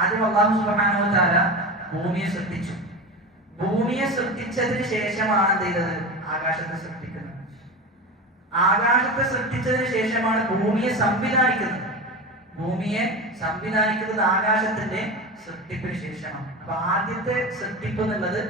ആദ്യം അല്ലാഹു സുബ്ഹാനഹു വ തആല ഭൂമിയെ സൃഷ്ടിച്ചു. ഭൂമിയെ സൃഷ്ടിച്ചതിന് ശേഷമാണ് എന്ത് ചെയ്തത്? ആകാശത്തെ സൃഷ്ടിക്കുന്നത്. ആകാശത്തെ സൃഷ്ടിച്ചതിന് ശേഷമാണ് ഭൂമിയെ സംവിധാനിക്കുന്നത്. ഭൂമിയെ സംവിധാനിക്കുന്നത് ആകാശത്തിന്റെ സൃഷ്ടിപ്പിന് ശേഷമാണ്. അപ്പൊ ആദ്യത്തെ സൃഷ്ടിപ്പ് എന്നുള്ളത്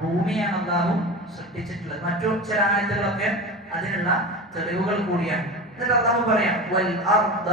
ഭൂമിയാണ് അല്ലാഹു സൃഷ്ടിച്ചിട്ടുള്ളത്. മറ്റു ചില ആയത്തുകളൊക്കെ അതിനുള്ള തെളിവുകൾ കൂടിയാണ്. എന്നിട്ട് അല്ലാഹു പറയാം വൽ അർദ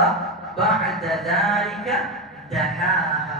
ബഅദ ദാലിക ദഹാഹ.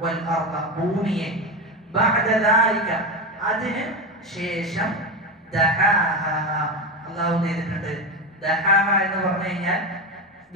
വൽ അർദ ഭൂമിയെ, ബഅദ ദാലിക അതിന് ശേഷം, ദഹാഹ അല്ലാഹു ചെയ്തിട്ടുണ്ട്. ദഹാഹ എന്ന് പറഞ്ഞു കഴിഞ്ഞാൽ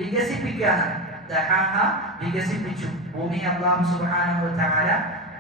വികസിപ്പിക്കാനാണ്. ദഹാഹ വികസിപ്പിച്ചു. ഭൂമി അല്ലാഹു സുബ്ഹാനഹു വ തആല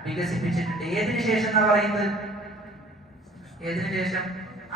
വികസിപ്പിച്ചിട്ടുണ്ട്. ഏതിനു ശേഷം എന്നാ പറയുന്നത്? ഏതിനു ശേഷം?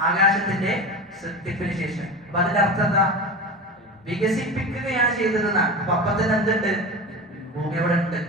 ആകാശത്തിന്റെ സൃഷ്ടിപ്പിന് ശേഷം. അപ്പൊ അതിന്റെ അർത്ഥം എന്താ? വികസിപ്പിക്കുകയാണ് ചെയ്തതെന്നാണ്. അപ്പൊ അപ്പത്തിന് എന്തുണ്ട്? ഭൂമി അവിടെ ഉണ്ട്.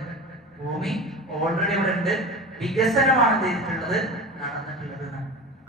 ഭൂമി ഓൾറെഡി ഇവിടെ ഉണ്ട്. വികസനമാണ് ചെയ്തിട്ടുള്ളത്, നടന്നിട്ടുള്ളത്.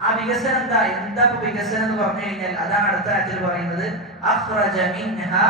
ആ വികസനം എന്താ? എന്താ വികസനം എന്ന് പറഞ്ഞു കഴിഞ്ഞാൽ അതാണ് അടുത്ത ആയത്തിൽ പറയുന്നത്. അഖ്റജ മിൻഹാ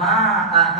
മാഅഹ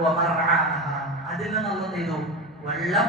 വമർആഹ. അതിൽ നിന്ന് അല്ലാഹു എന്ത് ചെയ്തു? വെള്ളം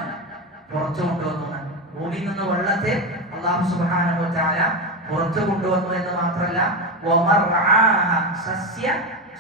പുറത്തു കൊണ്ടുവന്നു. ഭൂമിയിൽ നിന്ന് വെള്ളത്തെ അല്ലാഹു സുബ്ഹാനഹു വ തആല പുറത്തു കൊണ്ടുവന്നു എന്ന് മാത്രമല്ല, വമർആഹ സസ്യ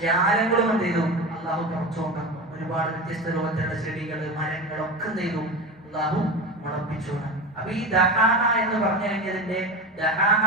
ജാലങ്ങളും എന്ത് ചെയ്തു? അല്ലാഹു പുറത്തു കൊണ്ടുവന്നു. ഒരുപാട് വ്യത്യസ്ത രൂപത്തിലുള്ള ചെടികൾ, മരങ്ങളൊക്കെ എന്ത് ചെയ്തു? അല്ലാഹു മുളപ്പിച്ചു. അപ്പൊ ഈ ദഹാഹ എന്ന് പറഞ്ഞു കഴിഞ്ഞതിന്റെ ദഹാഹ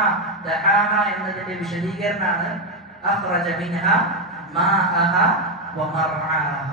എന്നതിന്റെ വിശദീകരണമാണ് അഖ്റജ മിൻഹ മാഅഹ വമർആഹ.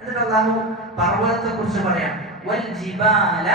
എന്നിട്ട് അല്ലാഹു പർവ്വതത്തെ കുറിച്ച് പറയാം. വൽ ജിബാല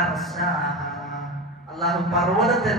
അർസാഹ. അല്ലാഹു പർവ്വതത്തെ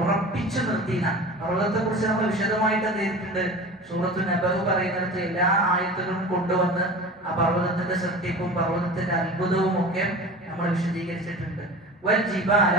ഉറപ്പിച്ചു നിർത്തിയതാണ്. പർവ്വതത്തെ കുറിച്ച് നമ്മൾ വിശദമായിട്ട് എന്ത് ചെയ്തിട്ടുണ്ട്? സൂറത്തുൽ നബഅ പറയുന്നിടത്ത് എല്ലാ ആയത്തുകളും കൊണ്ടുവന്ന് ആ പർവ്വതത്തിന്റെ സൃഷ്ടിപ്പും പർവ്വതത്തിന്റെ അത്ഭുതവും ഒക്കെ നമ്മൾ വിശദീകരിച്ചിട്ടുണ്ട്. വൽ ജിബാല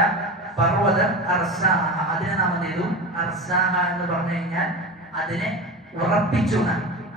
പർവ്വതം അർസാഹ. അതിനെ നാം എന്ത് ചെയ്തു? അർസാഹ എന്ന് പറഞ്ഞു കഴിഞ്ഞാൽ അതിനെ ഉറപ്പിച്ചു,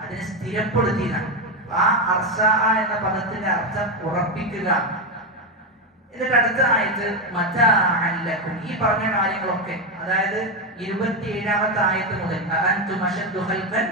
അതിനെ സ്ഥിരപ്പെടുത്തിയതാണ്. ആ അർസാഹ എന്ന പദത്തിന്റെ അർത്ഥം ഉറപ്പിക്കുക. ഇതിന്റെ അടുത്ത ആയത്ത് മതാഅൻ ലക്കും. ഈ പറഞ്ഞ കാര്യങ്ങളൊക്കെ, അതായത് 27ാമത്തെ ആയത്ത് മുതൽ അഅൻതും അശദ്ദു ഖൽഖൻ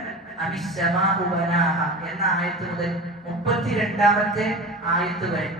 അമിസ് സമാഉ ബനാഹ എന്ന ആയത്ത് മുതൽ 32ാമത്തെ ആയത്ത് വരെ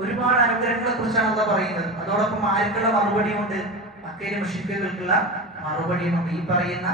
ഒരുപാട് അനുഗ്രഹങ്ങളെ കുറിച്ചാണ് അല്ലാഹു പറയുന്നത്. അതോടൊപ്പം ആർക്കുള്ള മറുപടിയുണ്ട്? മക്കയിലെ മുശ്രിക്കുകൾക്കുള്ള മറുപടിയുമുണ്ട്. ഈ പറയുന്ന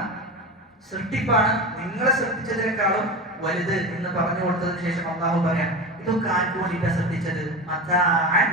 സൃഷ്ടിപ്പാണ് നിങ്ങളെ സൃഷ്ടിച്ചതിനേക്കാളും വലുത് എന്ന് പറഞ്ഞു കൊടുത്തതിന് ശേഷം അല്ലാഹു പറയാം, ഇതൊക്കെ ആർക്ക് വേണ്ടിയിട്ടാണ് സൃഷ്ടിച്ചത്? മതാഅൻ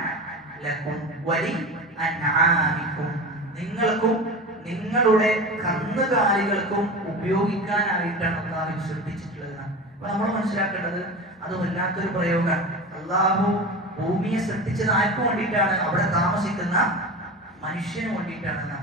ലക്കും വലി അൻആമിക്കും. നിങ്ങൾക്കും നിങ്ങളുടെ കന്നുകാലികൾക്കും ഉപയോഗിക്കാനായിട്ടാണ് അല്ലാഹു സൃഷ്ടിച്ചിട്ടുള്ളത്. അപ്പൊ നമ്മൾ മനസ്സിലാക്കേണ്ടത് അത് വല്ലാത്തൊരു പ്രയോഗമാണ്. അല്ലാഹു ഭൂമിയെ സൃഷ്ടിച്ചത് ആർക്കും വേണ്ടിയിട്ടാണ്? അവിടെ താമസിക്കുന്ന മനുഷ്യന് വേണ്ടിയിട്ടാണ്.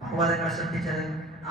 പർവ്വതങ്ങൾ സൃഷ്ടിച്ചത്,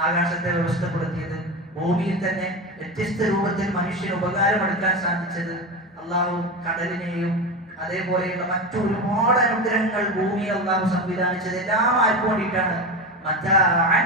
ആകാശത്തെ വ്യവസ്ഥപ്പെടുത്തിയത്, ഭൂമിയിൽ തന്നെ വ്യത്യസ്ത രൂപത്തിൽ മനുഷ്യന് ഉപകാരമെടുക്കാൻ സാധിച്ചത്, അല്ലാഹു കടലിനെയും അതേപോലെയുള്ള മറ്റു ഒരുപാട് അനുഗ്രഹങ്ങൾ ഭൂമിയിൽ അല്ലാഹു സംവിധാനിച്ചത് എല്ലാം ആർക്കും വേണ്ടിയിട്ടാണ്? മതാഅൻ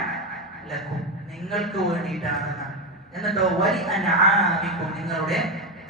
ലക്കും, നിങ്ങൾക്ക് വേണ്ടിയിട്ടാണ്. എന്നിട്ടോ വലി അൻആമിക്കും, നിങ്ങളുടെ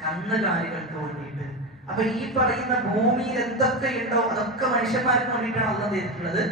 കന്നുകാലികൾക്ക് വേണ്ടിയിട്ട്. അപ്പൊ ഈ പറയുന്ന ഭൂമിയിൽ എന്തൊക്കെയുണ്ടോ അതൊക്കെ മനുഷ്യന്മാർക്ക് വേണ്ടിയിട്ടാണ് അല്ലാഹു ചെയ്തിട്ടുള്ളത്,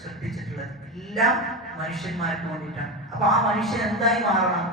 സൃഷ്ടിച്ചിട്ടുള്ളത്. എല്ലാം മനുഷ്യന്മാർക്ക് വേണ്ടിയിട്ടാണ്. അപ്പൊ ആ മനുഷ്യൻ എന്തായി മാറണം?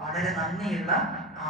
വളരെ നന്ദിയുള്ള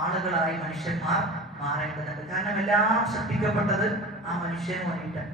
ആളുകളായി മനുഷ്യന്മാർ മാറേണ്ടതുണ്ട്. കാരണം എല്ലാം സൃഷ്ടിക്കപ്പെട്ടത് ആ മനുഷ്യന് വേണ്ടിയിട്ടാണ്.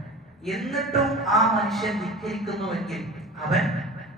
എന്നിട്ടും ആ മനുഷ്യൻ ധിക്കരിക്കുന്നുവെങ്കിൽ അവൻ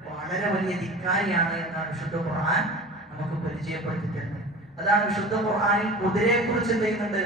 വളരെ വലിയ ധിക്കാരിയാണ് എന്നാണ് വിശുദ്ധ ഖുർആൻ നമുക്ക് പരിചയപ്പെടുത്തിയിട്ടുണ്ട്. അതാണ് വിശുദ്ധ ഖുർആനിൽ കുതിരയെ കുറിച്ച് എന്ത് ചെയ്യുന്നുണ്ട്?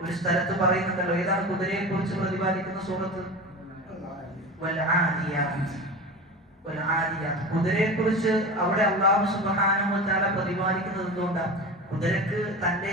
ഒരു സ്ഥലത്ത് പറയുന്നുണ്ടല്ലോ. ഏതാണ് കുതിരയെ കുറിച്ച് പ്രതിപാദിക്കുന്ന സൂറത്ത്? കുതിരയെ കുറിച്ച് അവിടെ അല്ലാഹു സുബ്ഹാനഹു വ തആല പ്രതിപാദിക്കുന്നത് എന്തുകൊണ്ടാണ്? കുതിരക്ക് തന്റെ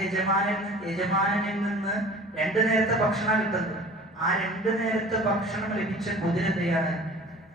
യജമാനനിൽ നിന്ന് 2 നേരത്തെ ഭക്ഷണം കിട്ടുന്നത്. ആ 2 നേരത്തെ ഭക്ഷണം ലഭിച്ച കുതിര എന്തെയാണ്?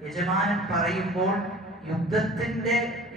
യജമാനൻ പറയുമ്പോൾ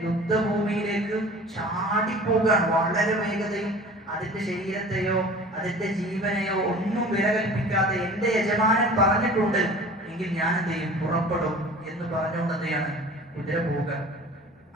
യുദ്ധഭൂമിയിലേക്ക് ചാടിപ്പോകാണ്. വളരെ വേഗതയും അതിന്റെ ശരീരത്തെയോ അതിന്റെ ജീവനെയോ ഒന്നും വില കൽപ്പിക്കാതെ എന്റെ യജമാനൻ പറഞ്ഞിട്ടുണ്ട് എങ്കിൽ ഞാൻ എന്ത് ചെയ്യും? പുറപ്പെടും എന്ന് പറഞ്ഞുകൊണ്ട് എന്തെയാണ്? കുതിര പോവുക.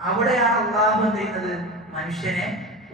അവിടെയാണ് അല്ലാഹു എന്ത് ചെയ്യുന്നത്? മനുഷ്യനെ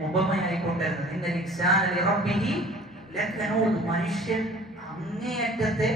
ഉപമയായി കൊണ്ടുവരുന്നത്. മനുഷ്യൻ അങ്ങേയറ്റത്തെ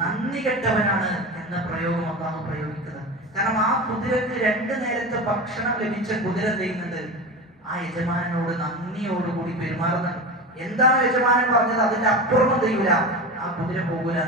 നന്ദി കെട്ടവനാണ് എന്ന പ്രയോഗം അല്ലാഹു പ്രയോഗിക്കുന്നത്. കാരണം ആ കുതിരക്ക് 2 നേരത്തെ ഭക്ഷണം ലഭിച്ച കുതിര എന്ത് ചെയ്യുന്നുണ്ട്? ആ യജമാനോട് നന്ദിയോടുകൂടി പെരുമാറുന്നുണ്ട്. എന്താണ് യജമാനൻ പറഞ്ഞത് അതിന്റെ അപ്പുറം എന്ത് ചെയ്യൂല? ആ കുതിര പോകൂല.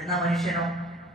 എന്നാ മനുഷ്യനോ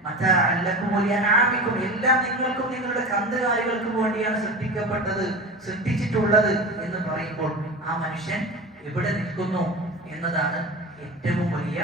മതാഅൻ ലക്കും വലി അൻആമിക്കും, എല്ലാം നിങ്ങൾക്കും നിങ്ങളുടെ കന്നുകാലികൾക്കും വേണ്ടിയാണ് സൃഷ്ടിക്കപ്പെട്ടത്, സൃഷ്ടിച്ചിട്ടുള്ളത് എന്ന് പറയുമ്പോൾ ആ മനുഷ്യൻ എവിടെ നിൽക്കുന്നു എന്നതാണ് ഏറ്റവും വലിയ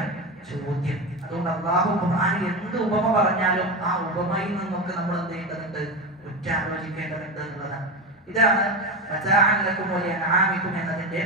ചോദ്യം. അതുകൊണ്ട് അല്ലാഹു ഖുർആനിൽ എന്ത് ഉപമ പറഞ്ഞാലും ആ ഉപമയിൽ നിന്നൊക്കെ നമ്മൾ എന്ത് ചെയ്യേണ്ടതുണ്ട്? ഉറ്റാലോചിക്കേണ്ടതുണ്ട് എന്നുള്ളതാണ്. ഇതാണ് മതാഅൻ ലക്കും വലി അൻആമിക്കും എന്നതിന്റെ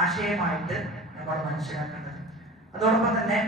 ആശയമായിട്ട് നമ്മൾ മനസ്സിലാക്കേണ്ടത്. അതോടൊപ്പം തന്നെ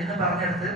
എന്ന് പറഞ്ഞെടുത്ത്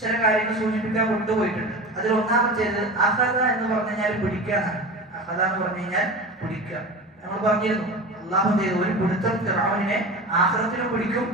ചില കാര്യങ്ങൾ സൂചിപ്പിക്കാൻ വിട്ടുപോയിട്ടുണ്ട്. അതിൽ ഒന്നാമത്തേത് അഖദ എന്ന് പറഞ്ഞു കഴിഞ്ഞാൽ പിടിക്കാനാണ്. അഖദ എന്ന് പറഞ്ഞു കഴിഞ്ഞാൽ പിടിക്കുക. നമ്മൾ പറഞ്ഞിരുന്നു അല്ലാഹു ചെയ്തു ഒരു പിടുത്തം ഫിർഔനിനെ ആഖിറത്തിലും പിടിക്കും,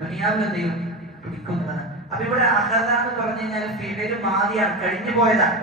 ദുനിയാവിലും എന്ത് ചെയ്യും? പിടിക്കുന്നതാണ്. അപ്പൊ ഇവിടെ അഖദ എന്ന് പറഞ്ഞു കഴിഞ്ഞാൽ ഫിഅല് മാദിയാണ്, കഴിഞ്ഞു പോയതാണ്.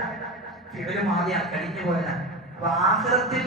ഫിഅല് മാദിയാണ്, കഴിഞ്ഞു പോയതാണ്. അപ്പൊ ആഖിറത്തിൽ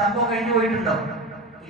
സംഭവം കഴിഞ്ഞു പോയിട്ടുണ്ടോ?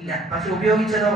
ഇല്ല. പക്ഷെ ഉപയോഗിച്ചതോ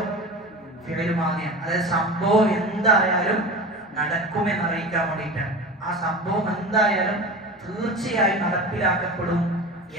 ഫിഅല് മാദിയാണ്. അതായത് സംഭവം എന്തായാലും നടക്കുമെന്ന് അറിയിക്കാൻ വേണ്ടിയിട്ടാണ്. ആ സംഭവം എന്തായാലും തീർച്ചയായും നടപ്പിലാക്കപ്പെടും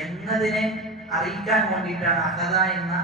എന്നതിനെ അറിയിക്കാൻ വേണ്ടിയിട്ടാണ് അഹദ എന്ന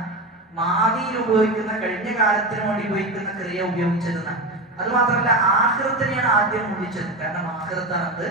മാദിയിൽ ഉപയോഗിക്കുന്ന കഴിഞ്ഞ കാലത്തിന് വേണ്ടി ഉപയോഗിക്കുന്ന ക്രിയ ഉപയോഗിച്ചതെന്ന്. അത് മാത്രമല്ല ആഖിറത്തിനെയാണ് ആദ്യം മുന്നിച്ചത്. കാരണം ആഖിറത്താണ് അത്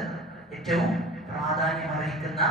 ഏറ്റവും പ്രാധാന്യം അറിയിക്കുന്ന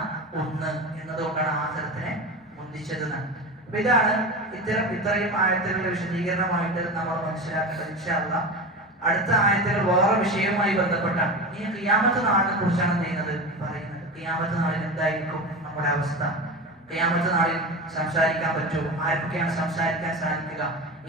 ഒന്ന് എന്നതുകൊണ്ടാണ് ആഖിറത്തിനെ മുന്തിച്ചതെന്ന്. അപ്പൊ ഇതാണ് ഇത്രയും ആയത്തുകളുടെ വിശദീകരണമായിട്ട് നമ്മൾ മനസ്സിലാക്കേണ്ടത്. ഇൻഷാ അല്ലാഹ് അടുത്ത ആയത്തുകൾ വേറെ വിഷയവുമായി ബന്ധപ്പെട്ടാണ്. ഇനി ഖിയാമത്ത് നാളിനെ കുറിച്ചാണ് പറയുന്നത്. ഖിയാമത്ത് നാളിൽ എന്തായിരിക്കും നമ്മുടെ അവസ്ഥ? ഖിയാമത്ത് നാളിൽ സംസാരിക്കാൻ പറ്റുമോ? ആർക്കൊക്കെയാണ് സംസാരിക്കാൻ സാധിക്കുക?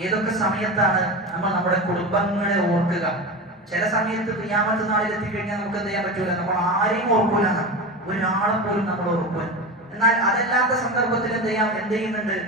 ഏതൊക്കെ സമയത്താണ് നമ്മൾ നമ്മുടെ കുടുംബങ്ങളെ ഓർക്കുക? ചില സമയത്ത് ഖിയാമത്ത് നാളിൽ എത്തിക്കഴിഞ്ഞാൽ നമുക്ക് എന്ത് ചെയ്യാൻ പറ്റൂല, നമ്മൾ ആരെയും ഓർക്കൂല, ഒരാളെ പോലും നമ്മൾ ഓർക്കൂല. എന്നാൽ അതല്ലാത്ത സന്ദർഭത്തിൽ എന്ത് ചെയ്യുന്നുണ്ട്?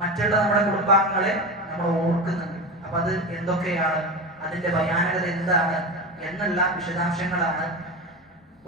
മറ്റുള്ള നമ്മുടെ കുടുംബാംഗങ്ങളെ നമ്മൾ ഓർക്കുന്നുണ്ട്. അപ്പൊ അത് എന്തൊക്കെയാണ്, അതിന്റെ ഭയാനകത എന്താണ് എന്നുള്ള വിശദാംശങ്ങളാണ്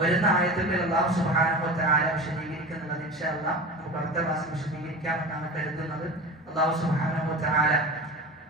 വരുന്ന ആയത്തുകളിൽ അല്ലാഹു സുബ്ഹാനഹു വ തആല വിശദീകരിക്കുന്നത്. ഇൻഷാ അല്ലാഹ് നമുക്ക് അടുത്ത ക്ലാസ്സിൽ വിശദീകരിക്കാമെന്നാണ് കരുതുന്നത്. അല്ലാഹു സുബ്ഹാനഹു വ തആല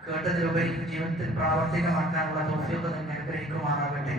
കേട്ടതിലുപരി ജീവിതത്തിൽ പ്രാവർത്തികമാക്കാനുള്ള തൗഫീഖ് നൽകി അനുഗ്രഹിക്കുമാറാകട്ടെ.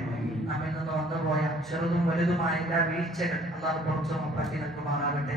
നമ്മിൽ നിന്ന് വന്നുപോയ ചെറുതും വലുതുമായ എല്ലാ വീഴ്ചകൾ അല്ലാഹു പുറത്തു മാപ്പാക്കി നൽകുമാറാകട്ടെ.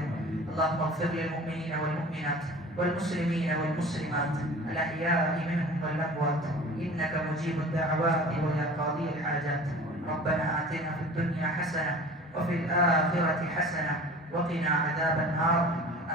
اللهم اغفر للمؤمنين والمؤمنات والمسلمين والمسلمات الأحياء منهم والأموات إنك مجيب الدعوات ويا قاضي الحاجات. ربنا آتنا في الدنيا حسنة وفي الآخرة حسنة وقنا عذاب النار.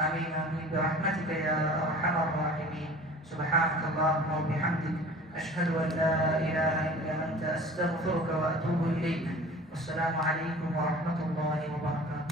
آمين آمين برحمتك يا أرحم الراحمين. سبحانك اللهم وبحمدك أشهد أن لا إله إلا أنت أستغفرك وأتوب إليك. والسلام عليكم ورحمة الله وبركاته.